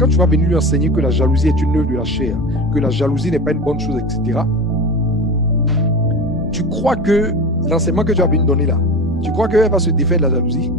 quand tu vas venir lui enseigner que la jalousie est une œuvre de la chair, que la jalousie n'est pas une bonne chose, etc., tu crois que l'enseignement que tu as venir donner là, tu crois qu'elle va se défaire de la jalousie?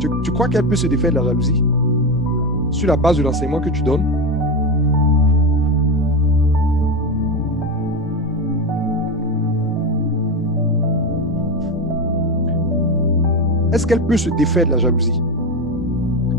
Tu crois qu'elle peut se défaire de la jalousie sur la base de l'enseignement que tu donnes? est-ce qu'elle peut se défaire de la jalousie?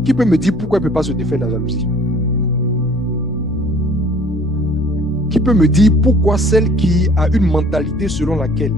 Qui peut me dire pourquoi elle ne peut pas se défaire de la jalousie? Qui peut me dire pourquoi celle qui a une mentalité selon laquelle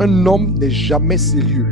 un homme n'est jamais sérieux?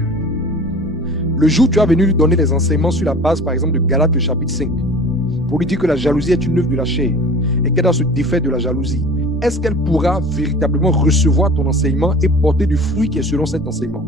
Le jour où tu as venu lui donner les enseignements sur la base, par exemple, de Galates chapitre 5, pour lui dire que la jalousie est une œuvre de la chair et qu'elle doit se défaire de la jalousie, est-ce qu'elle pourra véritablement recevoir ton enseignement et porter du fruit qui est selon cet enseignement?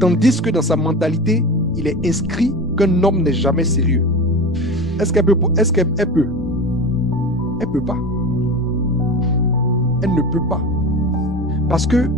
Tandis que dans sa mentalité, il est inscrit qu'un homme n'est jamais sérieux. Est-ce qu'elle peut? Elle ne peut pas. Elle ne peut pas. Parce que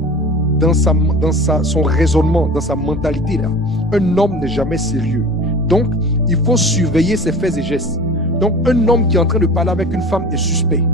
dans son raisonnement, dans sa mentalité, là, un homme n'est jamais sérieux. Donc, il faut surveiller ses faits et gestes. Donc, un homme qui est en train de parler avec une femme est suspect.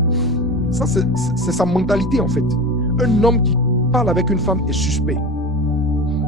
Ça, c'est sa mentalité, en fait. Un homme qui parle avec une femme est suspect.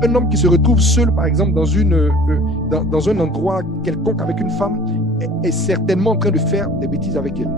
Un homme qui se retrouve seul, par exemple, dans un endroit quelconque avec une femme, est certainement en train de faire des bêtises avec elle.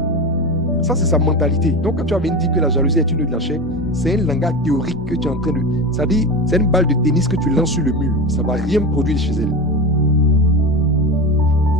Ça, c'est sa mentalité. Donc, quand tu viens de dire que la jalousie est une œuvre de la chair, c'est un langage théorique que tu es en train de... C'est-à-dire, c'est une balle de tennis que tu lances sur le mur. Ça ne va rien produire chez elle.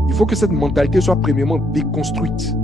Il faut que cette mentalité soit premièrement déconstruite.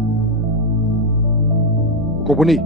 Vous comprenez?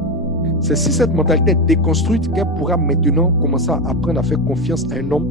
C'est si cette mentalité est déconstruite qu'elle pourra maintenant commencer à apprendre à faire confiance à un homme.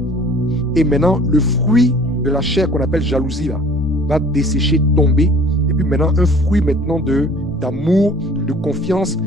Et maintenant, le fruit de la chair qu'on appelle jalousie là, va dessécher, tomber. Et puis maintenant, un fruit maintenant d'amour, de confiance,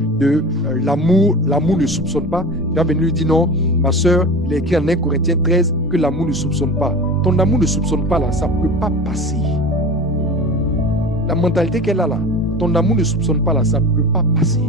l'amour ne soupçonne pas. Tu vas venir lui dire non, ma soeur, il est écrit en 1 Corinthiens 13 que l'amour ne soupçonne pas. Ton amour ne soupçonne pas là, ça ne peut pas passer. La mentalité qu'elle a là, ton amour ne soupçonne pas là, ça ne peut pas passer.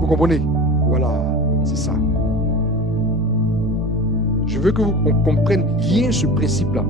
Vous comprenez? Voilà, c'est ça. Je veux qu'on comprenne bien ce principe-là.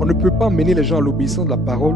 On ne peut pas mener les gens à l'obéissance de la parole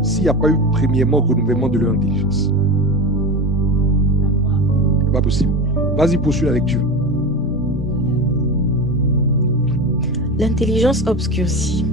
s'il n'y a pas eu premièrement renouvellement de leur intelligence. Ce n'est pas possible. Vas-y, poursuis la lecture. L'intelligence obscurcie.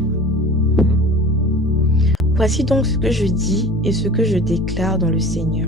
Voici donc ce que je dis et ce que je déclare dans le Seigneur.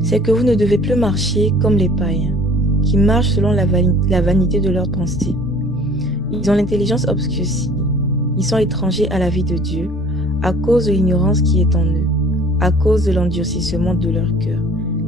C'est que vous ne devez plus marcher comme les païens, qui marchent selon la vanité de leurs pensées. Ils ont l'intelligence obscurcie. Ils sont étrangers à la vie de Dieu, à cause de l'ignorance qui est en eux, à cause de l'endurcissement de leur cœur.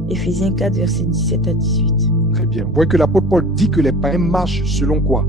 Éphésiens 4, versets 17 à 18. Très bien. Vous voyez que l'apôtre Paul dit que les païens marchent selon quoi?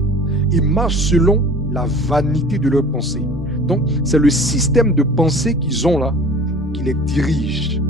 Ils marchent selon la vanité de leurs pensées. Donc, c'est le système de pensée qu'ils ont là qui les dirige.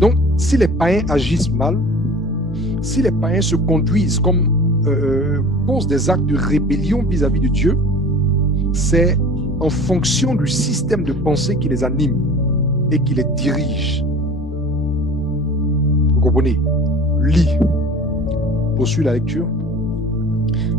Donc, si les païens agissent mal, si les païens se conduisent comme posent des actes de rébellion vis-à-vis de Dieu, c'est en fonction du système de pensée qui les anime et qui les dirige. Vous comprenez? Lis. Poursuis la lecture.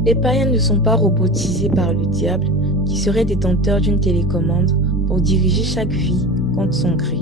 Les païens ne sont pas robotisés par le diable qui serait détenteur d'une télécommande pour diriger chaque vie contre son gré.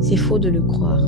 C'est faux de le croire.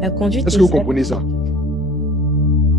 La conduite Est-ce que vous comprenez ça?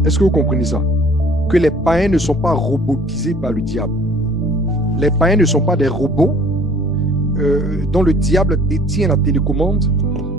Est-ce que vous comprenez ça? Que les païens ne sont pas robotisés par le diable. Les païens ne sont pas des robots dont le diable détient la télécommande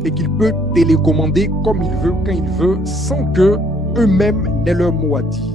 et qu'il peut télécommander comme il veut, quand il veut, sans que eux-mêmes n'aient leur mot à dire.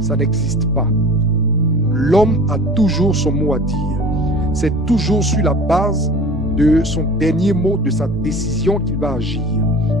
Ça n'existe pas. L'homme a toujours son mot à dire. C'est toujours sur la base de son dernier mot, de sa décision qu'il va agir,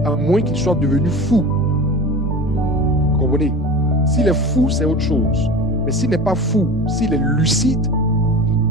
à moins qu'il soit devenu fou. Vous comprenez? S'il est fou, c'est autre chose. Mais s'il n'est pas fou, s'il est lucide,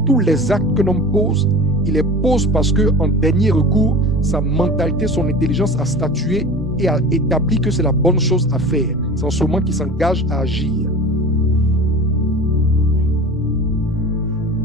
tous les actes que l'homme pose, il les pose parce qu'en dernier recours, sa mentalité, son intelligence a statué et a établi que c'est la bonne chose à faire. C'est en ce moment qu'il s'engage à agir.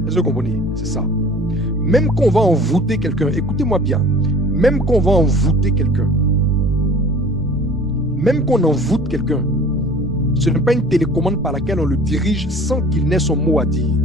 Est-ce que vous comprenez? C'est ça. Même qu'on va envoûter quelqu'un, écoutez-moi bien, même qu'on va envoûter quelqu'un, même qu'on envoûte quelqu'un, ce n'est pas une télécommande par laquelle on le dirige sans qu'il n'ait son mot à dire.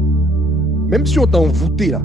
Même si on t'a envoûté là,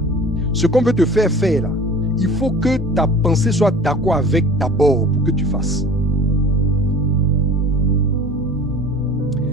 ce qu'on veut te faire faire là, il faut que ta pensée soit d'accord avec d'abord pour que tu fasses.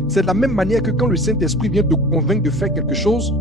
C'est de la même manière que quand le Saint-Esprit vient te convaincre de faire quelque chose,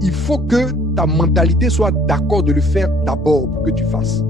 il faut que ta mentalité soit d'accord de le faire d'abord pour que tu fasses.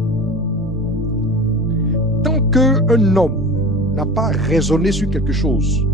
Tant qu'un homme n'a pas raisonné sur quelque chose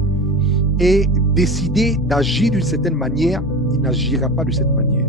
et décidé d'agir d'une certaine manière, il n'agira pas de cette manière.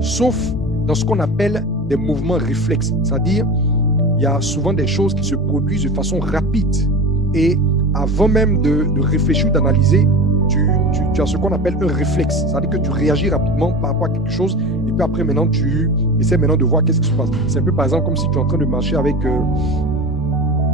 Sauf dans ce qu'on appelle des mouvements réflexes. C'est-à-dire, il y a souvent des choses qui se produisent de façon rapide. Et avant même de réfléchir, d'analyser, tu as ce qu'on appelle un réflexe. C'est-à-dire que tu réagis rapidement par rapport à quelque chose. Et puis après, maintenant, tu essaies maintenant de voir qu'est-ce qui se passe. C'est un peu, par exemple, comme si tu es en train de marcher avec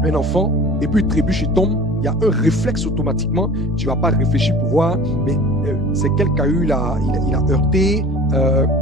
un enfant. Et puis, il trébuche, il tombe. Il y a un réflexe automatiquement. Tu ne vas pas réfléchir pour voir. Mais c'est quel caillou il a heurté.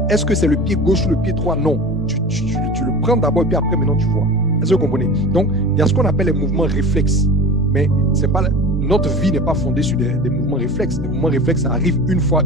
Est-ce que c'est le pied gauche ou le pied droit? Non. Tu le prends d'abord et puis après, maintenant, tu vois. Est-ce que vous comprenez? Donc, il y a ce qu'on appelle les mouvements réflexes. Mais c'est pas, notre vie n'est pas fondée sur des mouvements réflexes. Les mouvements réflexes, ça arrive une fois.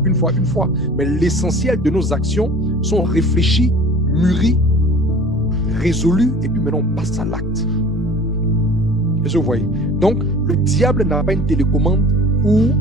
Mais l'essentiel de nos actions sont réfléchies, mûries, résolues, et puis maintenant, on passe à l'acte. Est-ce que vous voyez? Donc, le diable n'a pas une télécommande où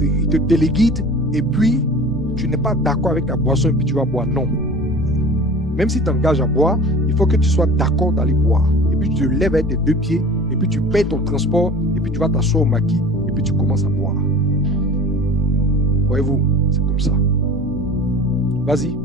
il te téléguide et puis tu n'es pas d'accord avec la boisson et puis tu vas boire. Non. Même si tu t'engages à boire, il faut que tu sois d'accord d'aller boire. Et puis tu te lèves avec tes deux pieds, et puis tu payes ton transport, et puis tu vas t'asseoir au maquis, et puis tu commences à boire. Voyez-vous, c'est comme ça. Vas-y.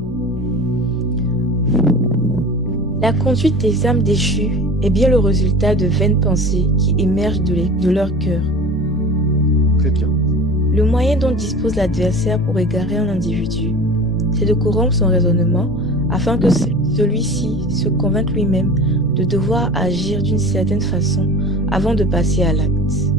La conduite des âmes déchues est bien le résultat de vaines pensées qui émergent de leur cœur. Très bien. Le moyen dont dispose l'adversaire pour égarer un individu, c'est de corrompre son raisonnement afin que celui-ci se convainque lui-même de devoir agir d'une certaine façon avant de passer à l'acte.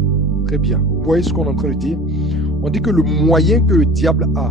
Très bien. Vous voyez ce qu'on est en train de dire? On dit que le moyen que le diable a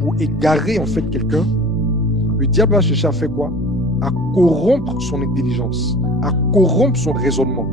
pour égarer en fait quelqu'un, le diable va chercher à faire quoi? À corrompre son intelligence, à corrompre son raisonnement.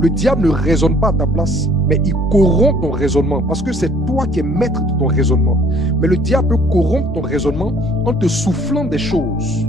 Le diable ne raisonne pas à ta place, mais il corrompt ton raisonnement parce que c'est toi qui es maître de ton raisonnement. Mais le diable peut corrompre ton raisonnement en te soufflant des choses.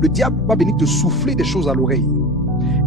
Le diable va venir te souffler des choses à l'oreille.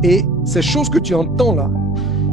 Et ces choses que tu entends là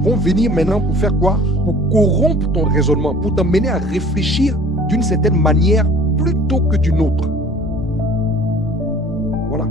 vont venir maintenant pour faire quoi? Pour corrompre ton raisonnement, pour t'amener à réfléchir d'une certaine manière plutôt que d'une autre. Voilà.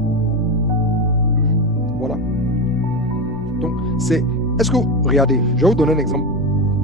Voilà. Donc, est-ce que, regardez, je vais vous donner un exemple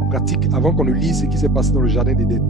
pratique avant qu'on ne lise ce qui s'est passé dans le jardin d'Éden.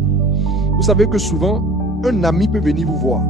Vous savez que souvent, un ami peut venir vous voir.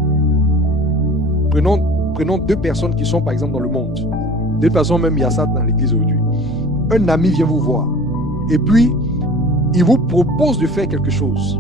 Prenons deux personnes qui sont par exemple dans le monde. Deux personnes, même il y a ça dans l'église aujourd'hui. Un ami vient vous voir et puis il vous propose de faire quelque chose.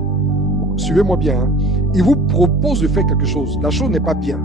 Suivez-moi bien. Hein? Il vous propose de faire quelque chose. La chose n'est pas bien.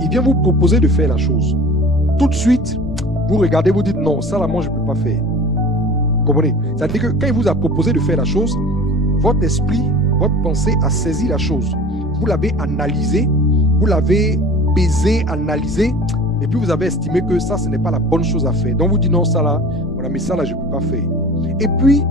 Il vient vous proposer de faire la chose. Tout de suite, vous regardez, vous dites non, ça là, moi je ne peux pas faire. Vous comprenez? C'est-à-dire que quand il vous a proposé de faire la chose, votre esprit, votre pensée a saisi la chose. Vous l'avez analysé, vous l'avez pesé, analysé, et puis vous avez estimé que ça, ce n'est pas la bonne chose à faire. Donc vous dites non, ça là, mon ami, ça là, je ne peux pas faire. Et puis,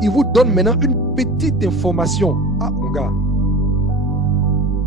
il vous donne maintenant une petite information. Ah, mon gars,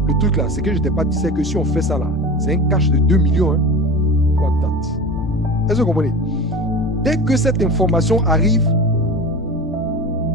le truc là, c'est que je ne t'ai pas dit, c'est que si on fait ça là, c'est un cash de 2 millions. Hein. Est-ce que vous comprenez? Dès que cette information arrive,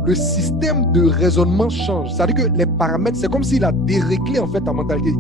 le système de raisonnement change. C'est-à-dire que les paramètres, c'est comme s'il a déréglé en fait ta mentalité.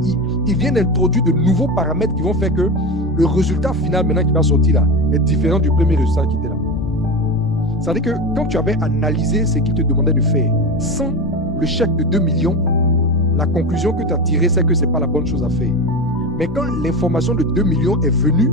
Il vient d'introduire de nouveaux paramètres qui vont faire que le résultat final maintenant qui va sortir là est différent du premier résultat qui était là. C'est-à-dire que quand tu avais analysé ce qu'il te demandait de faire, sans le chèque de 2 millions, la conclusion que tu as tirée, c'est que ce n'est pas la bonne chose à faire. Mais quand l'information de 2 millions est venue,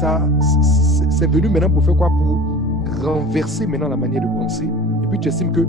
ça, c'est venu maintenant pour faire quoi? Pour renverser maintenant la manière de penser. Et puis tu estimes que,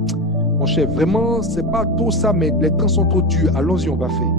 mon cher, vraiment, c'est pas trop ça, mais les temps sont trop durs. Allons-y, on va faire.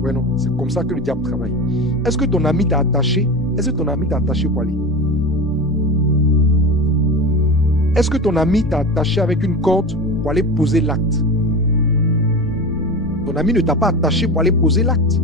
Ouais, non, c'est comme ça que le diable travaille. Est-ce que ton ami t'a attaché? Est-ce que ton ami t'a attaché pour aller? Est-ce que ton ami t'a attaché avec une corde pour aller poser l'acte? Ton ami ne t'a pas attaché pour aller poser l'acte.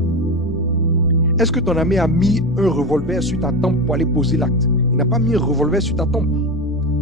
Est-ce que ton ami a mis un revolver sur ta tempe pour aller poser l'acte? Il n'a pas mis un revolver sur ta tempe.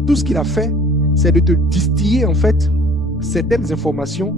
Tout ce qu'il a fait, c'est de te distiller en fait certaines informations,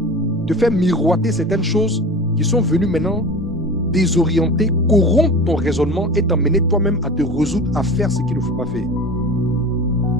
de faire miroiter certaines choses qui sont venues maintenant désorienter, corrompre ton raisonnement et t'emmener toi-même à te résoudre à faire ce qu'il ne faut pas faire.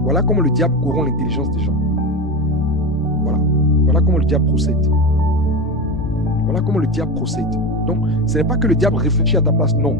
Voilà comment le diable corrompt l'intelligence des gens. Voilà comment le diable procède. comment le diable procède. Donc, ce n'est pas que le diable réfléchit à ta place, non.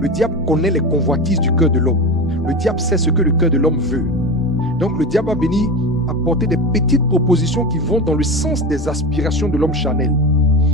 Le diable connaît les convoitises du cœur de l'homme. Le diable sait ce que le cœur de l'homme veut. Donc, le diable va venir apporter des petites propositions qui vont dans le sens des aspirations de l'homme charnel.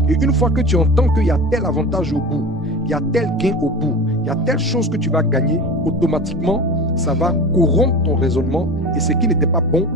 Et une fois que tu entends qu'il y a tel avantage au bout, il y a tel gain au bout, il y a telle chose que tu vas gagner, automatiquement, ça va corrompre ton raisonnement. Et ce qui n'était pas bon,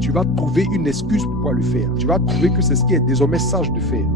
tu vas trouver une excuse pour pouvoir le faire. Tu vas trouver que c'est ce qui est désormais sage de faire.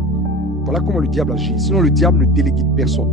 Voilà comment le diable agit. Sinon, le diable ne téléguide personne.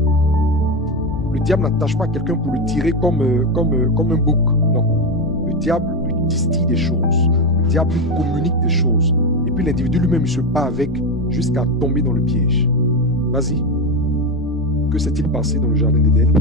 Le diable n'attache pas quelqu'un pour le tirer comme un bouc. Non. Le diable lui distille des choses. Le diable lui communique des choses. Et puis l'individu lui-même se bat avec jusqu'à tomber dans le piège. Vas-y. Que s'est-il passé dans le jardin d'Éden?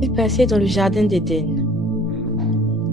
Il passait dans le jardin d'Éden.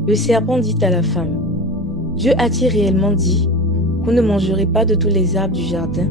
Le serpent dit à la femme, « Dieu a-t-il réellement dit, vous ne mangerez pas de tous les arbres du jardin ?»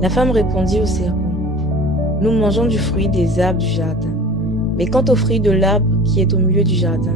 La femme répondit au serpent, « Nous mangeons du fruit des arbres du jardin. Mais quant au fruit de l'arbre qui est au milieu du jardin,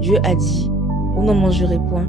Dieu a dit, vous n'en mangerez point,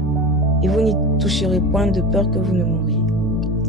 et vous n'y toucherez point de peur que vous ne mouriez. »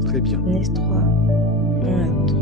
Très bien. Genèse 3, 1 à 3.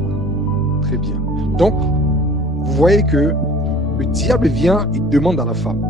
Très bien. Donc, vous voyez que le diable vient et demande à la femme.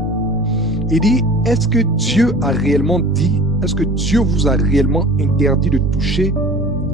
Il dit, est-ce que Dieu a réellement dit, est-ce que Dieu vous a réellement interdit de toucher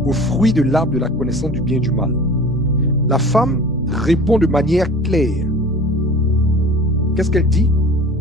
au fruit de l'arbre de la connaissance du bien et du mal? La femme répond de manière claire. Qu'est-ce qu'elle dit?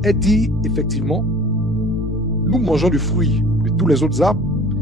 Elle dit effectivement, nous mangeons du fruit de tous les autres arbres,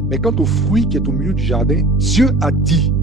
mais quant au fruit qui est au milieu du jardin, Dieu a dit,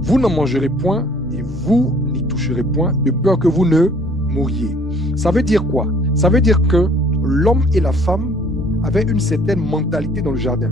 vous n'en mangerez point et vous n'y toucherez point de peur que vous ne mouriez. Ça veut dire quoi? Ça veut dire que l'homme et la femme avaient une certaine mentalité dans le jardin.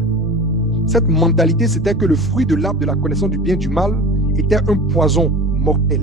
Cette mentalité, c'était que le fruit de l'arbre de la connaissance du bien et du mal était un poison mortel.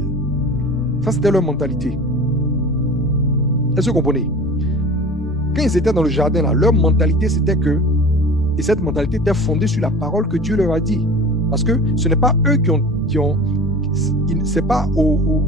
Ça, c'était leur mentalité. Est-ce que vous comprenez? Quand ils étaient dans le jardin, là, leur mentalité, c'était que, et cette mentalité était fondée sur la parole que Dieu leur a dit. Parce que ce n'est pas eux c'est pas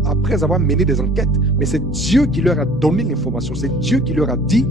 après avoir mené des enquêtes, mais c'est Dieu qui leur a donné l'information. C'est Dieu qui leur a dit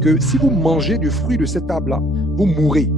que si vous mangez du fruit de cet arbre-là, vous mourrez.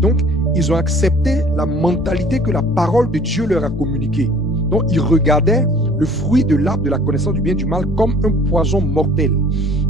Donc, ils ont accepté la mentalité que la parole de Dieu leur a communiquée. Donc, ils regardaient le fruit de l'arbre de la connaissance du bien et du mal comme un poison mortel.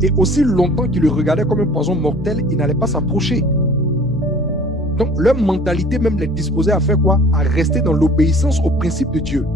Et aussi longtemps qu'ils le regardaient comme un poison mortel, ils n'allaient pas s'approcher. Donc, leur mentalité même les disposait à faire quoi? À rester dans l'obéissance au principe de Dieu.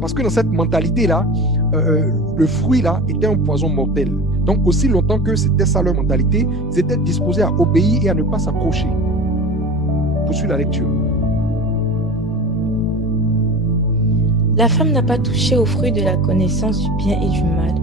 Parce que dans cette mentalité-là, le fruit-là était un poison mortel. Donc, aussi longtemps que c'était ça leur mentalité, ils étaient disposés à obéir et à ne pas s'approcher. Poursuis la lecture. La femme n'a pas touché au fruit de la connaissance du bien et du mal,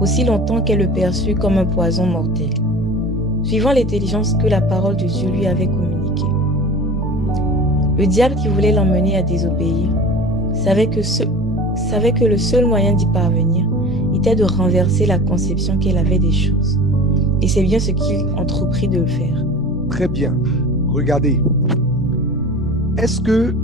aussi longtemps qu'elle le perçut comme un poison mortel, suivant l'intelligence que la parole de Dieu lui avait communiquée. Le diable qui voulait l'emmener à désobéir savait que le seul moyen d'y parvenir était de renverser la conception qu'elle avait des choses. Et c'est bien ce qu'il entreprit de le faire. Très bien. Regardez. Est-ce que,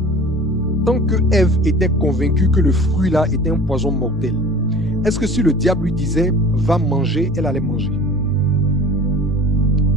tant que Ève était convaincue que le fruit là était un poison mortel, est-ce que si le diable lui disait « va manger », elle allait manger?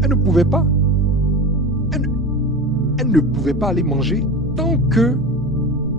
Elle ne pouvait pas. Elle ne pouvait pas aller manger tant que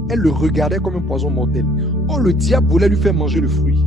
elle le regardait comme un poison mortel. Oh, le diable voulait lui faire manger le fruit.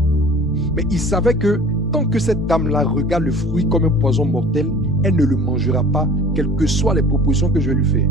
Mais il savait que tant que cette dame-là regarde le fruit comme un poison mortel, elle ne le mangera pas, quelles que soient les propositions que je vais lui faire.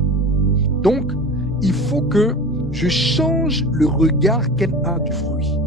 Donc, il faut que je change le regard qu'elle a du fruit.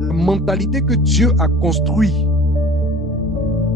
La mentalité que Dieu a construite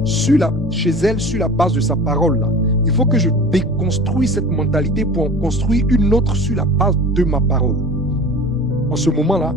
chez elle, sur la base de sa parole, là. Il faut que je déconstruise cette mentalité pour en construire une autre sur la base de ma parole. En ce moment-là,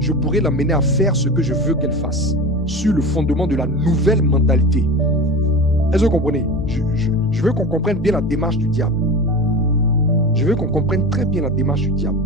je pourrais l'amener à faire ce que je veux qu'elle fasse, sur le fondement de la nouvelle mentalité. Est-ce que vous comprenez? Je veux qu'on comprenne bien la démarche du diable. Je veux qu'on comprenne très bien la démarche du diable.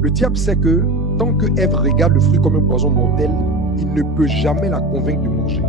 Le diable sait que tant que Ève regarde le fruit comme un poison mortel, il ne peut jamais la convaincre de manger.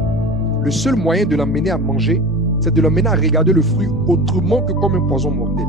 Le seul moyen de l'amener à manger, c'est de l'amener à regarder le fruit autrement que comme un poison mortel.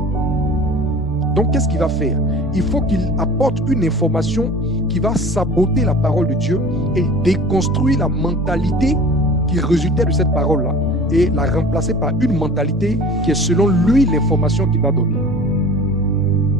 Donc, qu'est-ce qu'il va faire? Il faut qu'il apporte une information qui va saboter la parole de Dieu et déconstruire la mentalité qui résultait de cette parole-là et la remplacer par une mentalité qui est selon lui l'information qu'il va donner.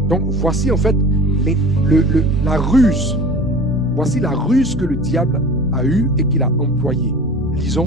Donc, voici en fait la ruse. Voici la ruse que le diable a eue et qu'il a employée. Lisons.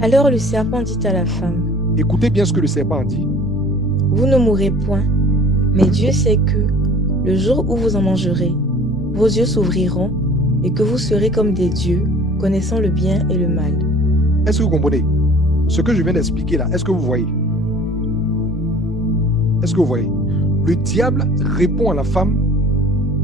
Alors le serpent dit à la femme, écoutez bien ce que le serpent a dit. vous ne mourrez point, mais Dieu sait que le jour où vous en mangerez, vos yeux s'ouvriront et que vous serez comme des dieux, connaissant le bien et le mal. Est-ce que vous comprenez ce que je viens d'expliquer là? Est-ce que vous voyez? Est-ce que vous voyez? Le diable répond à la femme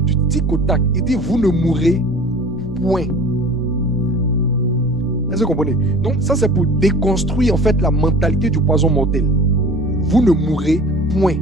du tic au tac. Il dit, vous ne mourrez point. Est-ce que vous comprenez? Donc, ça, c'est pour déconstruire en fait la mentalité du poison mortel. Vous ne mourrez point.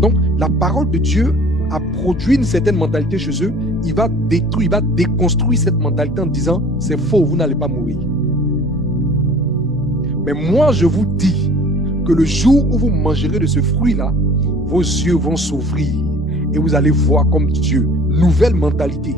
Donc, la parole de Dieu a produit une certaine mentalité chez eux. Il va détruire, il va déconstruire cette mentalité en disant, c'est faux, vous n'allez pas mourir. Mais moi, je vous dis que le jour où vous mangerez de ce fruit-là, vos yeux vont s'ouvrir et vous allez voir comme Dieu. Nouvelle mentalité.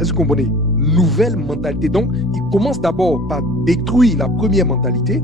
Est-ce que vous comprenez? Nouvelle mentalité. Donc, il commence d'abord par détruire la première mentalité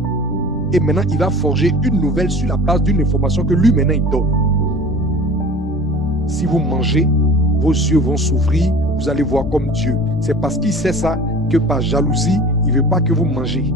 et maintenant, il va forger une nouvelle sur la base d'une information que lui, maintenant, il donne. Si vous mangez, vos yeux vont s'ouvrir, vous allez voir comme Dieu. C'est parce qu'il sait ça que par jalousie, il ne veut pas que vous mangez.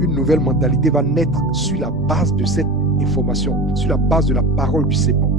Une nouvelle mentalité va naître sur la base de cette information, sur la base de la parole du serpent.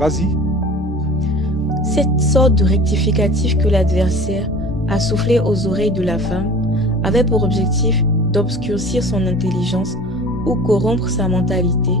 Vas-y. Cette sorte de rectificatif que l'adversaire a soufflé aux oreilles de la femme avait pour objectif d'obscurcir son intelligence ou corrompre sa mentalité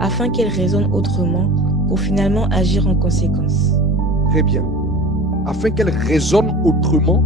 afin qu'elle raisonne autrement pour finalement agir en conséquence. Très bien. Afin qu'elle raisonne autrement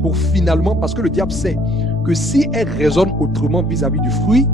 pour finalement, parce que le diable sait que si elle raisonne autrement vis-à-vis du fruit,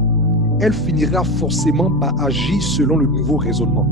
elle finira forcément par agir selon le nouveau raisonnement.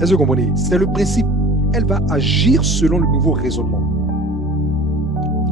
Est-ce que vous comprenez? C'est le principe. Elle va agir selon le nouveau raisonnement.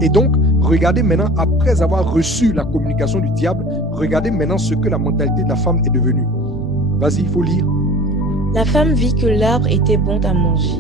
Et donc, regardez maintenant, après avoir reçu la communication du diable, regardez maintenant ce que la mentalité de la femme est devenue. Vas-y, il faut lire. La femme vit que l'arbre était bon à manger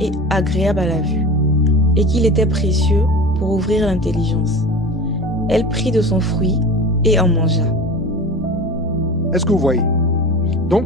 et agréable à la vue, et qu'il était précieux pour ouvrir l'intelligence. Elle prit de son fruit et en mangea. Est-ce que vous voyez? Donc,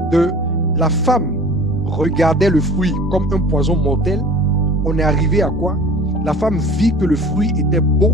la femme regardait le fruit comme un poison mortel. On est arrivé à quoi? La femme vit que le fruit était beau,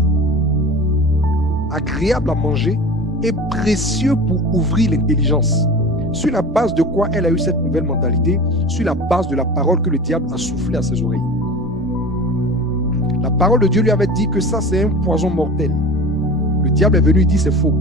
agréable à manger et précieux pour ouvrir l'intelligence. Sur la base de quoi elle a eu cette nouvelle mentalité? Sur la base de la parole que le diable a soufflé à ses oreilles. La parole de Dieu lui avait dit que ça, c'est un poison mortel. Le diable est venu et dit, c'est faux.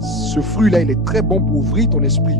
Ce fruit-là, il est très bon pour ouvrir ton esprit.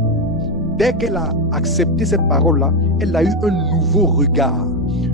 Dès qu'elle a accepté cette parole-là, elle a eu un nouveau regard,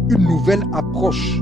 une nouvelle approche.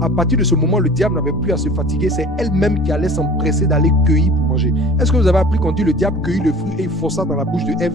À partir de ce moment, le diable n'avait plus à se fatiguer. C'est elle-même qui allait s'empresser d'aller cueillir pour manger. Est-ce que vous avez appris qu'on dit le diable cueillit le fruit et il força dans la bouche de Ève?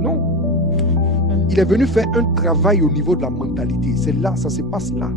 Non. Il est venu faire un travail au niveau de la mentalité. C'est là, ça se passe là.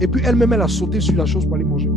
Et puis elle-même, elle a sauté sur la chose pour aller manger.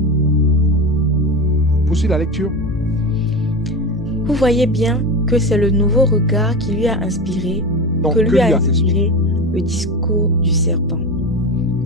Poursuis la lecture. Vous voyez bien que c'est le nouveau regard qui lui a inspiré, le discours du serpent,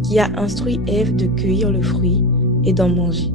qui a instruit Ève de cueillir le fruit et d'en manger.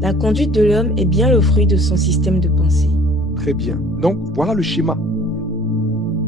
La conduite de l'homme est bien le fruit de son système de pensée. Très bien. Donc, voilà le schéma.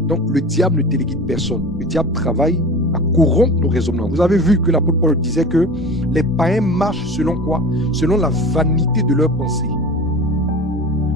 Donc, le diable ne téléguide personne. Le diable travaille à corrompre nos raisonnements. Vous avez vu que l'apôtre Paul disait que les païens marchent selon quoi? Selon la vanité de leurs pensées.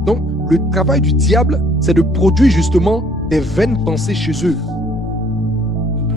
Donc, le travail du diable, c'est de produire justement des vaines pensées chez eux.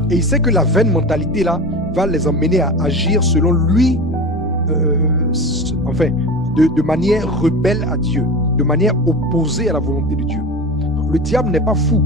Et il sait que la vaine mentalité là va les emmener à agir selon lui, de manière rebelle à Dieu, de manière opposée à la volonté de Dieu. Donc, le diable n'est pas fou.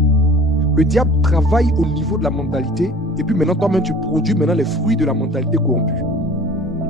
Le diable travaille au niveau de la mentalité et puis maintenant toi-même tu produis maintenant les fruits de la mentalité corrompue.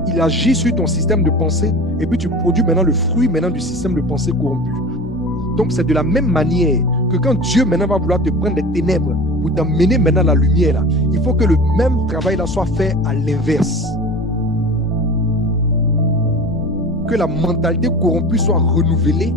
Il agit sur ton système de pensée et puis tu produis maintenant le fruit maintenant du système de pensée corrompu. Donc c'est de la même manière que quand Dieu maintenant va vouloir te prendre des ténèbres pour t'emmener maintenant la lumière là, il faut que le même travail là soit fait à l'inverse. Que la mentalité corrompue soit renouvelée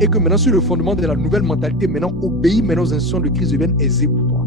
et que maintenant sur le fondement de la nouvelle mentalité, maintenant obéis maintenant aux instructions de Christ deviennent aisées pour toi.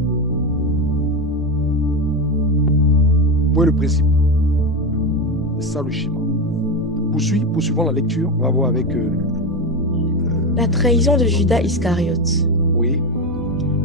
voyez le principe? C'est ça le schéma. Poursuivons la lecture. On va voir avec... La trahison de Judas Iscariote. oui.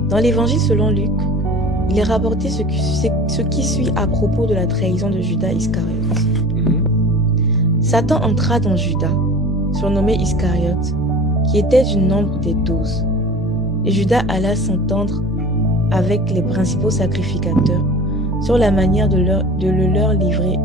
Dans l'évangile selon Luc, il est rapporté ce qui suit à propos de la trahison de Judas Iscariote. Satan entra dans Judas, surnommé Iscariote, qui était du nombre des 12. Et Judas alla s'entendre avec les principaux sacrificateurs sur la manière de le leur livrer.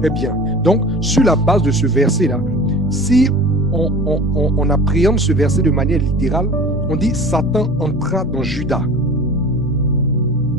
Très bien. Donc, sur la base de ce verset-là, si on appréhende ce verset de manière littérale, on dit Satan entra dans Judas.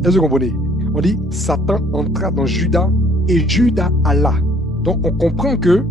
Est-ce que vous comprenez? On dit Satan entra dans Judas et Judas alla. Donc, on comprend que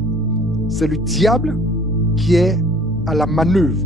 c'est le diable qui est à la manœuvre,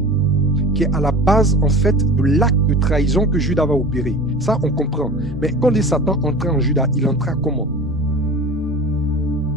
qui est à la base, en fait, de l'acte de trahison que Judas va opérer. Ça, on comprend. Mais quand on dit Satan entra en Judas, il entra comment?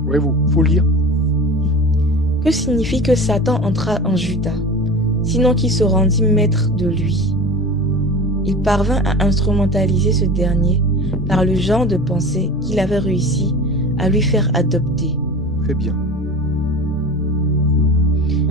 Voyez-vous, il faut lire. Que signifie que Satan entra en Judas, sinon qu'il se rendit maître de lui? Il parvint à instrumentaliser ce dernier par le genre de pensée qu'il avait réussi à lui faire adopter. Très bien.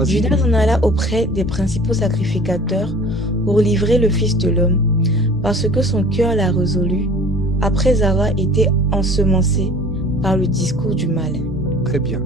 Judas en alla auprès des principaux sacrificateurs pour livrer le Fils de l'homme, parce que son cœur l'a résolu, après avoir été ensemencé par le discours du mal. Très bien.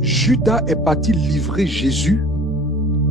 Judas est parti livrer Jésus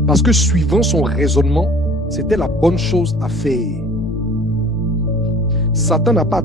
parce que suivant son raisonnement, c'était la bonne chose à faire. Satan n'a pas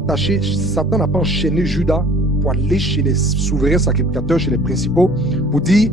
enchaîné Judas pour aller chez les souverains sacrificateurs, chez les principaux, pour dire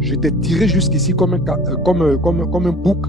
je t'ai tiré jusqu'ici comme un bouc,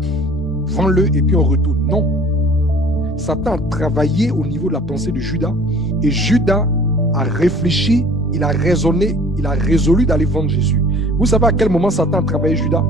vends-le et puis on retourne. Non. Satan a travaillé au niveau de la pensée de Judas et Judas a réfléchi, il a raisonné, il a résolu d'aller vendre Jésus. Vous savez à quel moment Satan a travaillé Judas?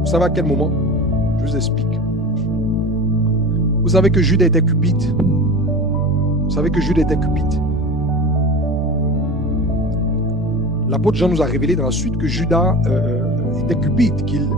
Vous savez à quel moment? Je vous explique. Vous savez que Judas était cupide. Vous savez que Judas était cupide. L'apôtre Jean nous a révélé dans la suite que Judas était cupide, qu'il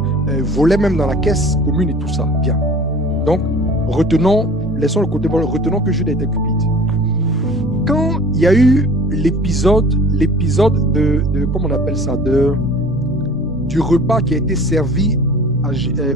volait même dans la caisse commune et tout ça. Bien. Donc, laissons le côté bon, retenons que Judas était cupide. Quand il y a eu l'épisode de comment on appelle ça, du repas qui a été servi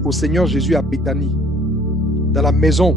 au Seigneur Jésus à Béthanie, dans la maison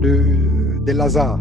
de Lazare.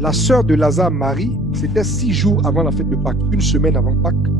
La sœur de Lazare, Marie, c'était 6 jours avant la fête de Pâques, une semaine avant Pâques.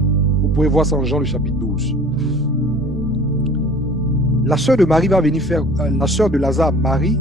Vous pouvez voir ça en Jean le chapitre 12. La sœur de Marie va venir faire, la sœur de Lazare, Marie,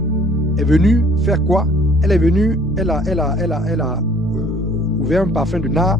est venue faire quoi? Elle est venue, elle a ouvert un parfum de nard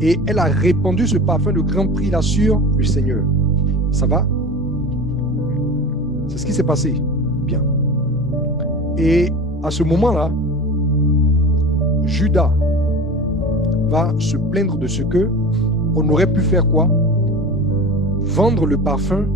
et elle a répandu ce parfum de grand prix là sur le Seigneur. Ça va? C'est ce qui s'est passé. Bien. Et à ce moment-là, Judas va se plaindre de ce que on aurait pu faire quoi? Vendre le parfum.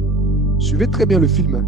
Suivez très bien le film.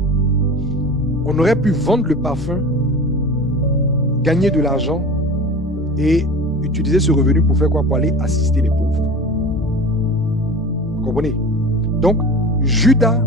On aurait pu vendre le parfum, gagner de l'argent et utiliser ce revenu pour faire quoi? Pour aller assister les pauvres. Vous comprenez? Donc, Judas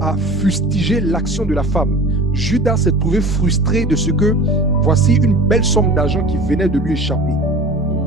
a fustigé l'action de la femme. Judas s'est trouvé frustré de ce que voici une belle somme d'argent qui venait de lui échapper.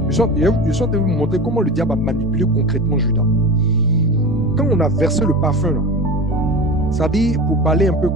Je suis en train de vous montrer comment le diable a manipulé concrètement Judas. Quand on a versé le parfum là, ça dit, pour parler un peu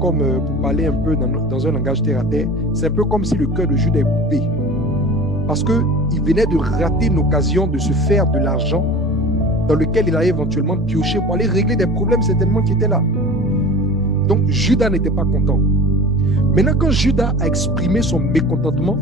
dans un langage terre à terre, c'est un peu comme si le cœur de Judas est coupé. Parce qu'il venait de rater une occasion de se faire de l'argent dans lequel il allait éventuellement piocher pour aller régler des problèmes certainement qui étaient là. Donc Judas n'était pas content. Maintenant, quand Judas a exprimé son mécontentement,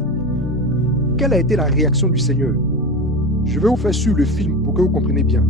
quelle a été la réaction du Seigneur? Je vais vous faire suivre le film pour que vous compreniez bien.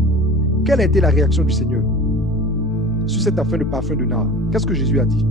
Quelle a été la réaction du Seigneur sur cette affaire de parfum de nard? Qu'est-ce que Jésus a dit?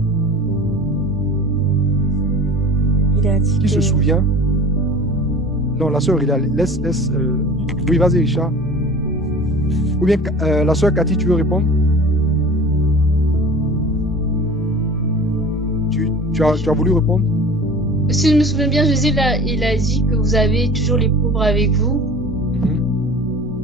Il a dit Qui se souvient? Non, la sœur, laisse. Oui, vas-y, Richard. Ou bien la sœur Cathy, tu veux répondre? Tu as voulu répondre? Si je me souviens bien, Jésus, il a dit que vous avez toujours les pauvres avec vous.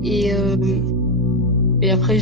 Et après,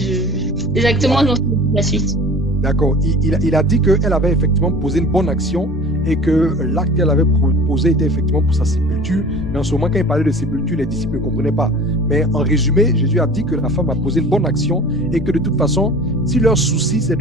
exactement, je m'en souviens de la suite. D'accord. Il a dit qu'elle avait effectivement posé une bonne action et que l'acte qu'elle avait posé était effectivement pour sa sépulture. Mais en ce moment, quand il parlait de sépulture, les disciples ne comprenaient pas. Mais en résumé, Jésus a dit que la femme a posé une bonne action et que de toute façon, si leur souci c'est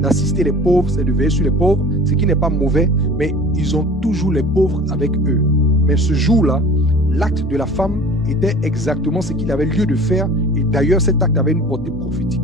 d'assister les pauvres, c'est de veiller sur les pauvres, ce qui n'est pas mauvais, mais ils ont toujours les pauvres avec eux. Mais ce jour-là, l'acte de la femme était exactement ce qu'il avait lieu de faire, et d'ailleurs cet acte avait une portée prophétique.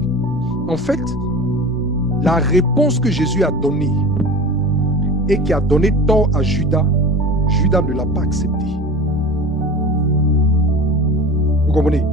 En fait, la réponse que Jésus a donnée et qui a donné tort à Judas, Judas ne l'a pas accepté. Vous comprenez?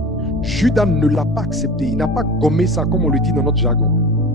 Judas ne l'a pas accepté. Il n'a pas gommé ça, comme on le dit dans notre jargon.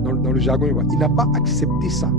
Dans le jargon, il n'a pas accepté ça.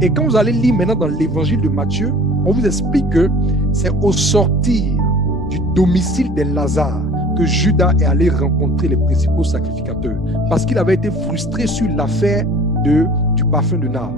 Et quand vous allez lire maintenant dans l'évangile de Matthieu, on vous explique que c'est au sortir du domicile de Lazare que Judas est allé rencontrer les principaux sacrificateurs parce qu'il avait été frustré sur l'affaire du parfum de nard.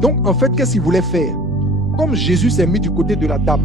Donc, en fait, qu'est-ce qu'il voulait faire? Comme Jésus s'est mis du côté de la dame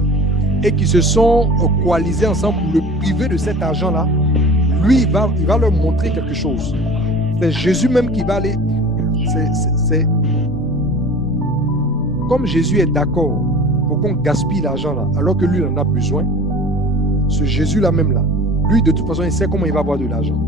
et qu'ils se sont coalisés ensemble pour le priver de cet argent-là, lui, il va leur montrer quelque chose. C'est Jésus même qui va aller. Comme Jésus est d'accord pour qu'on gaspille l'argent là, alors que lui, il en a besoin, ce Jésus-là même là, lui, de toute façon, il sait comment il va avoir de l'argent.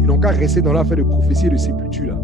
Ils n'ont qu'à rester dans l'affaire de prophétie et de sépulture là.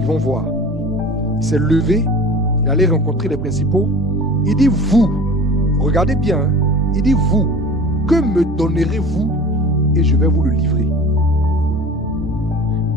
Ils vont voir. Il s'est levé, il allait rencontrer les principaux. Il dit, vous, regardez bien, hein, il dit, vous, que me donnerez-vous et je vais vous le livrer.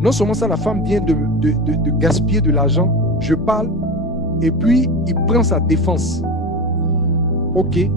Non seulement ça, la femme vient de gaspiller de l'argent, je parle, et puis il prend sa défense. Ok.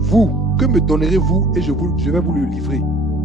Vous, que me donnerez-vous et je vais vous le livrer.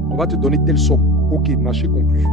On va te donner telle somme. Ok, marché conclu.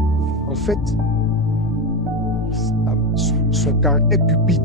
En fait, son caractère cupide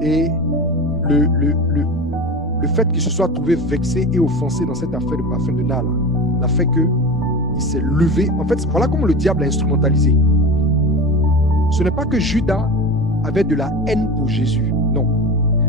et le fait qu'il se soit trouvé vexé et offensé dans cette affaire de parfum de nard l'a fait qu'il s'est levé. En fait, voilà comment le diable a instrumentalisé. Ce n'est pas que Judas avait de la haine pour Jésus, non.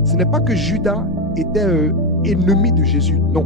Ce n'est pas que Judas était ennemi de Jésus, non.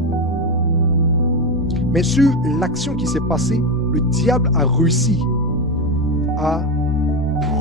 Mais sur l'action qui s'est passée, le diable a réussi à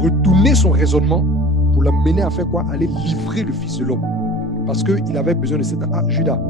retourner son raisonnement pour l'amener à faire quoi? Aller livrer le Fils de l'homme. Parce qu'il avait besoin de cet argent. Ah, Judas,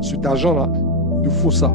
cet argent-là, il faut ça.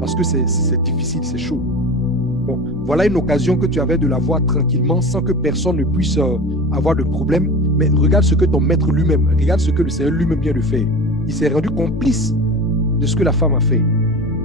Parce que c'est difficile, c'est chaud. Bon, voilà une occasion que tu avais de l'avoir tranquillement sans que personne ne puisse avoir de problème. Mais regarde ce que ton maître lui-même, regarde ce que le Seigneur lui-même vient de faire. Il s'est rendu complice de ce que la femme a fait.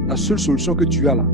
La seule solution que tu as là,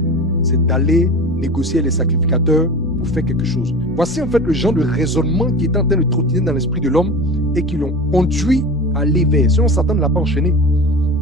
c'est d'aller négocier les sacrificateurs pour faire quelque chose. Voici en fait le genre de raisonnement qui est en train de trottiner dans l'esprit de l'homme et qui l'ont conduit à aller vers. Sinon, Satan ne l'a pas enchaîné.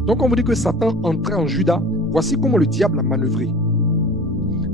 Donc, on vous dit que Satan entrait en Judas. Voici comment le diable a manœuvré.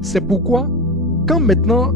C'est pourquoi, quand maintenant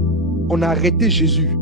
on a arrêté Jésus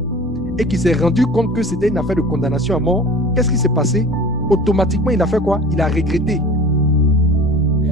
et qu'il s'est rendu compte que c'était une affaire de condamnation à mort, qu'est-ce qui s'est passé? Automatiquement, il a fait quoi? Il a regretté.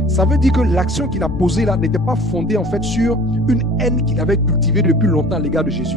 Ça veut dire que l'action qu'il a posée là n'était pas fondée en fait sur une haine qu'il avait cultivée depuis longtemps à l'égard de Jésus.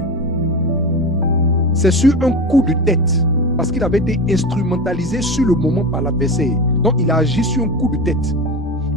C'est sur un coup de tête, parce qu'il avait été instrumentalisé sur le moment par l'adversaire. Donc il a agi sur un coup de tête.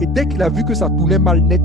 Et dès qu'il a vu que ça tournait mal net,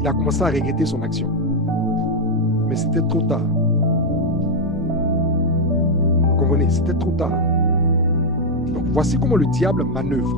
il a commencé à regretter son action. Mais c'était trop tard. Vous comprenez? C'était trop tard. Donc voici comment le diable manœuvre.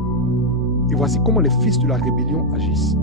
Et voici comment les fils de la rébellion agissent.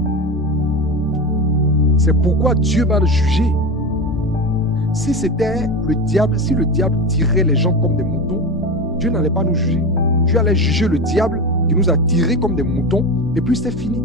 C'est pourquoi Dieu va le juger. Si c'était le diable, si le diable tirait les gens comme des moutons, Dieu n'allait pas nous juger. Dieu allait juger le diable qui nous a tirés comme des moutons et puis c'était fini.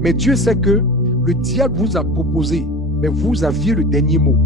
Mais Dieu sait que le diable vous a proposé, mais vous aviez le dernier mot.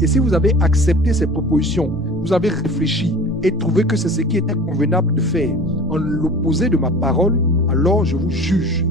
Et si vous avez accepté ces propositions, vous avez réfléchi et trouvé que c'est ce qui était convenable de faire en l'opposé de ma parole, alors je vous juge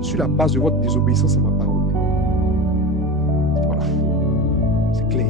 sur la base de votre désobéissance à ma parole. Voilà. C'est clair.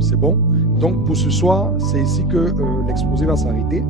C'est bon? Donc pour ce soir, c'est ici que l'exposé va s'arrêter.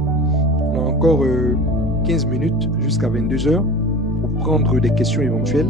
On a encore 15 minutes jusqu'à 22h pour prendre des questions éventuelles.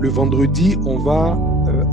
Le vendredi, on va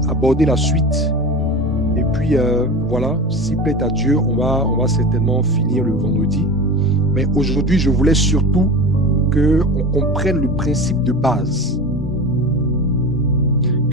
aborder la suite. Et puis voilà, s'il plaît à Dieu, on va certainement finir le vendredi. Mais aujourd'hui, je voulais surtout qu'on comprenne le principe de base.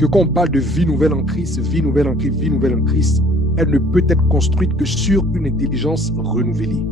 que quand on parle de vie nouvelle en Christ, vie nouvelle en Christ, vie nouvelle en Christ, elle ne peut être construite que sur une intelligence renouvelée.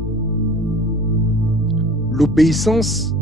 L'obéissance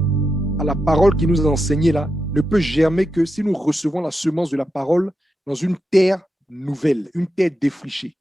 à la parole qui nous a enseigné là ne peut germer que si nous recevons la semence de la parole dans une terre nouvelle, une terre défrichée.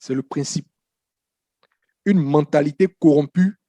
C'est le principe. Une mentalité corrompue,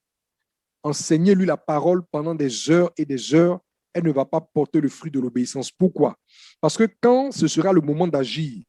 enseignez-lui la parole pendant des heures et des heures, elle ne va pas porter le fruit de l'obéissance. Pourquoi? Parce que quand ce sera le moment d'agir,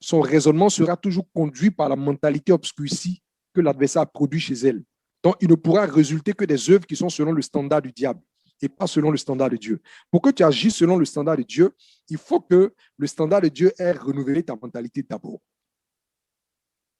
son raisonnement sera toujours conduit par la mentalité obscurcie que l'adversaire a produit chez elle. Donc, il ne pourra résulter que des œuvres qui sont selon le standard du diable et pas selon le standard de Dieu. Pour que tu agisses selon le standard de Dieu, il faut que le standard de Dieu ait renouvelé ta mentalité d'abord.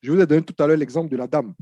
Je vous ai donné tout à l'heure l'exemple de la dame.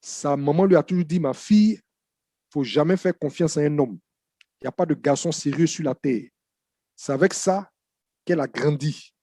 Sa maman lui a toujours dit, ma fille, il ne faut jamais faire confiance à un homme. Il n'y a pas de garçon sérieux sur la terre. C'est avec ça qu'elle a grandi.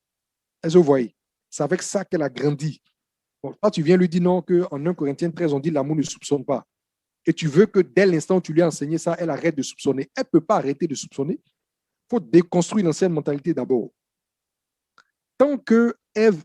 Est-ce que vous voyez? C'est avec ça qu'elle a grandi. Bon, toi, tu viens lui dire non, qu'en 1 Corinthiens 13, on dit l'amour ne soupçonne pas. Et tu veux que dès l'instant où tu lui as enseigné ça, elle arrête de soupçonner. Elle ne peut pas arrêter de soupçonner. Il faut déconstruire l'ancienne mentalité d'abord. Tant que Ève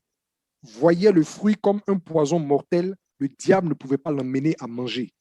voyait le fruit comme un poison mortel, le diable ne pouvait pas l'emmener à manger.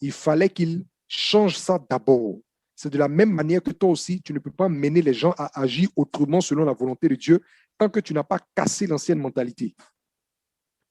Il fallait qu'il change ça d'abord. C'est de la même manière que toi aussi, tu ne peux pas mener les gens à agir autrement selon la volonté de Dieu tant que tu n'as pas cassé l'ancienne mentalité.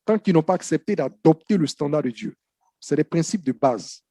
Tant qu'ils n'ont pas accepté d'adopter le standard de Dieu. C'est les principes de base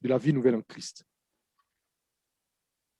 de la vie nouvelle en Christ.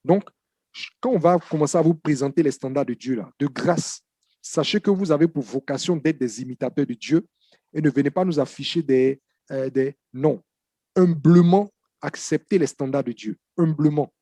Donc, quand on va commencer à vous présenter les standards de Dieu, là, de grâce, sachez que vous avez pour vocation d'être des imitateurs de Dieu et ne venez pas nous afficher des non. Humblement, acceptez les standards de Dieu. Humblement.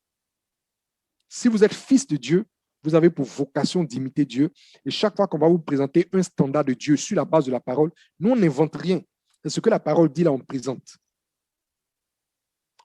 Si vous êtes fils de Dieu, vous avez pour vocation d'imiter Dieu. Et chaque fois qu'on va vous présenter un standard de Dieu sur la base de la parole, nous, on n'invente rien. C'est ce que la parole dit là, on présente.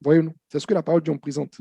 Voyez-nous, c'est ce que la parole dit, on présente.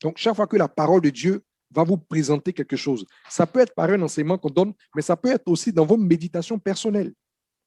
Donc, chaque fois que la parole de Dieu va vous présenter quelque chose, ça peut être par un enseignement qu'on donne, mais ça peut être aussi dans vos méditations personnelles.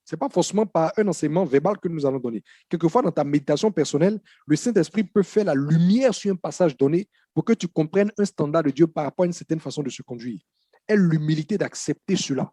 Ce n'est pas forcément par un enseignement verbal que nous allons donner. Quelquefois, dans ta méditation personnelle, le Saint-Esprit peut faire la lumière sur un passage donné pour que tu comprennes un standard de Dieu par rapport à une certaine façon de se conduire. Aie l'humilité d'accepter cela.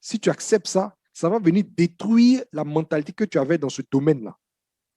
Si tu acceptes ça, ça va venir détruire la mentalité que tu avais dans ce domaine-là.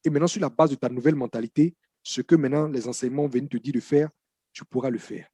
Et maintenant, sur la base de ta nouvelle mentalité, ce que maintenant les enseignements viennent te dire de faire, tu pourras le faire.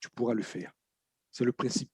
Tu pourras le faire. C'est le principe.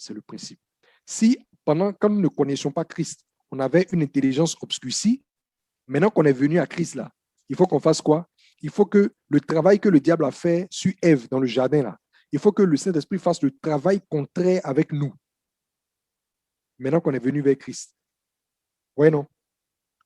C'est le principe. Si, quand nous ne connaissions pas Christ, on avait une intelligence obscurcie, maintenant qu'on est venu à Christ, là, il faut qu'on fasse quoi? Il faut que le travail que le diable a fait sur Ève dans le jardin, là, il faut que le Saint-Esprit fasse le travail contraire avec nous. Maintenant qu'on est venu vers Christ. Oui, non?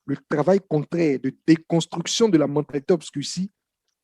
Le travail contraire de déconstruction de la mentalité obscurcie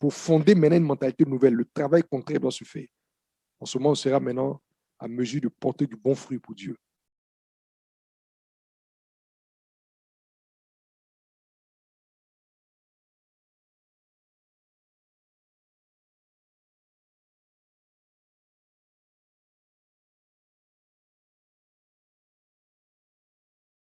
pour fonder maintenant une mentalité nouvelle. Le travail contraire doit se faire. En ce moment, on sera maintenant à mesure de porter du bon fruit pour Dieu.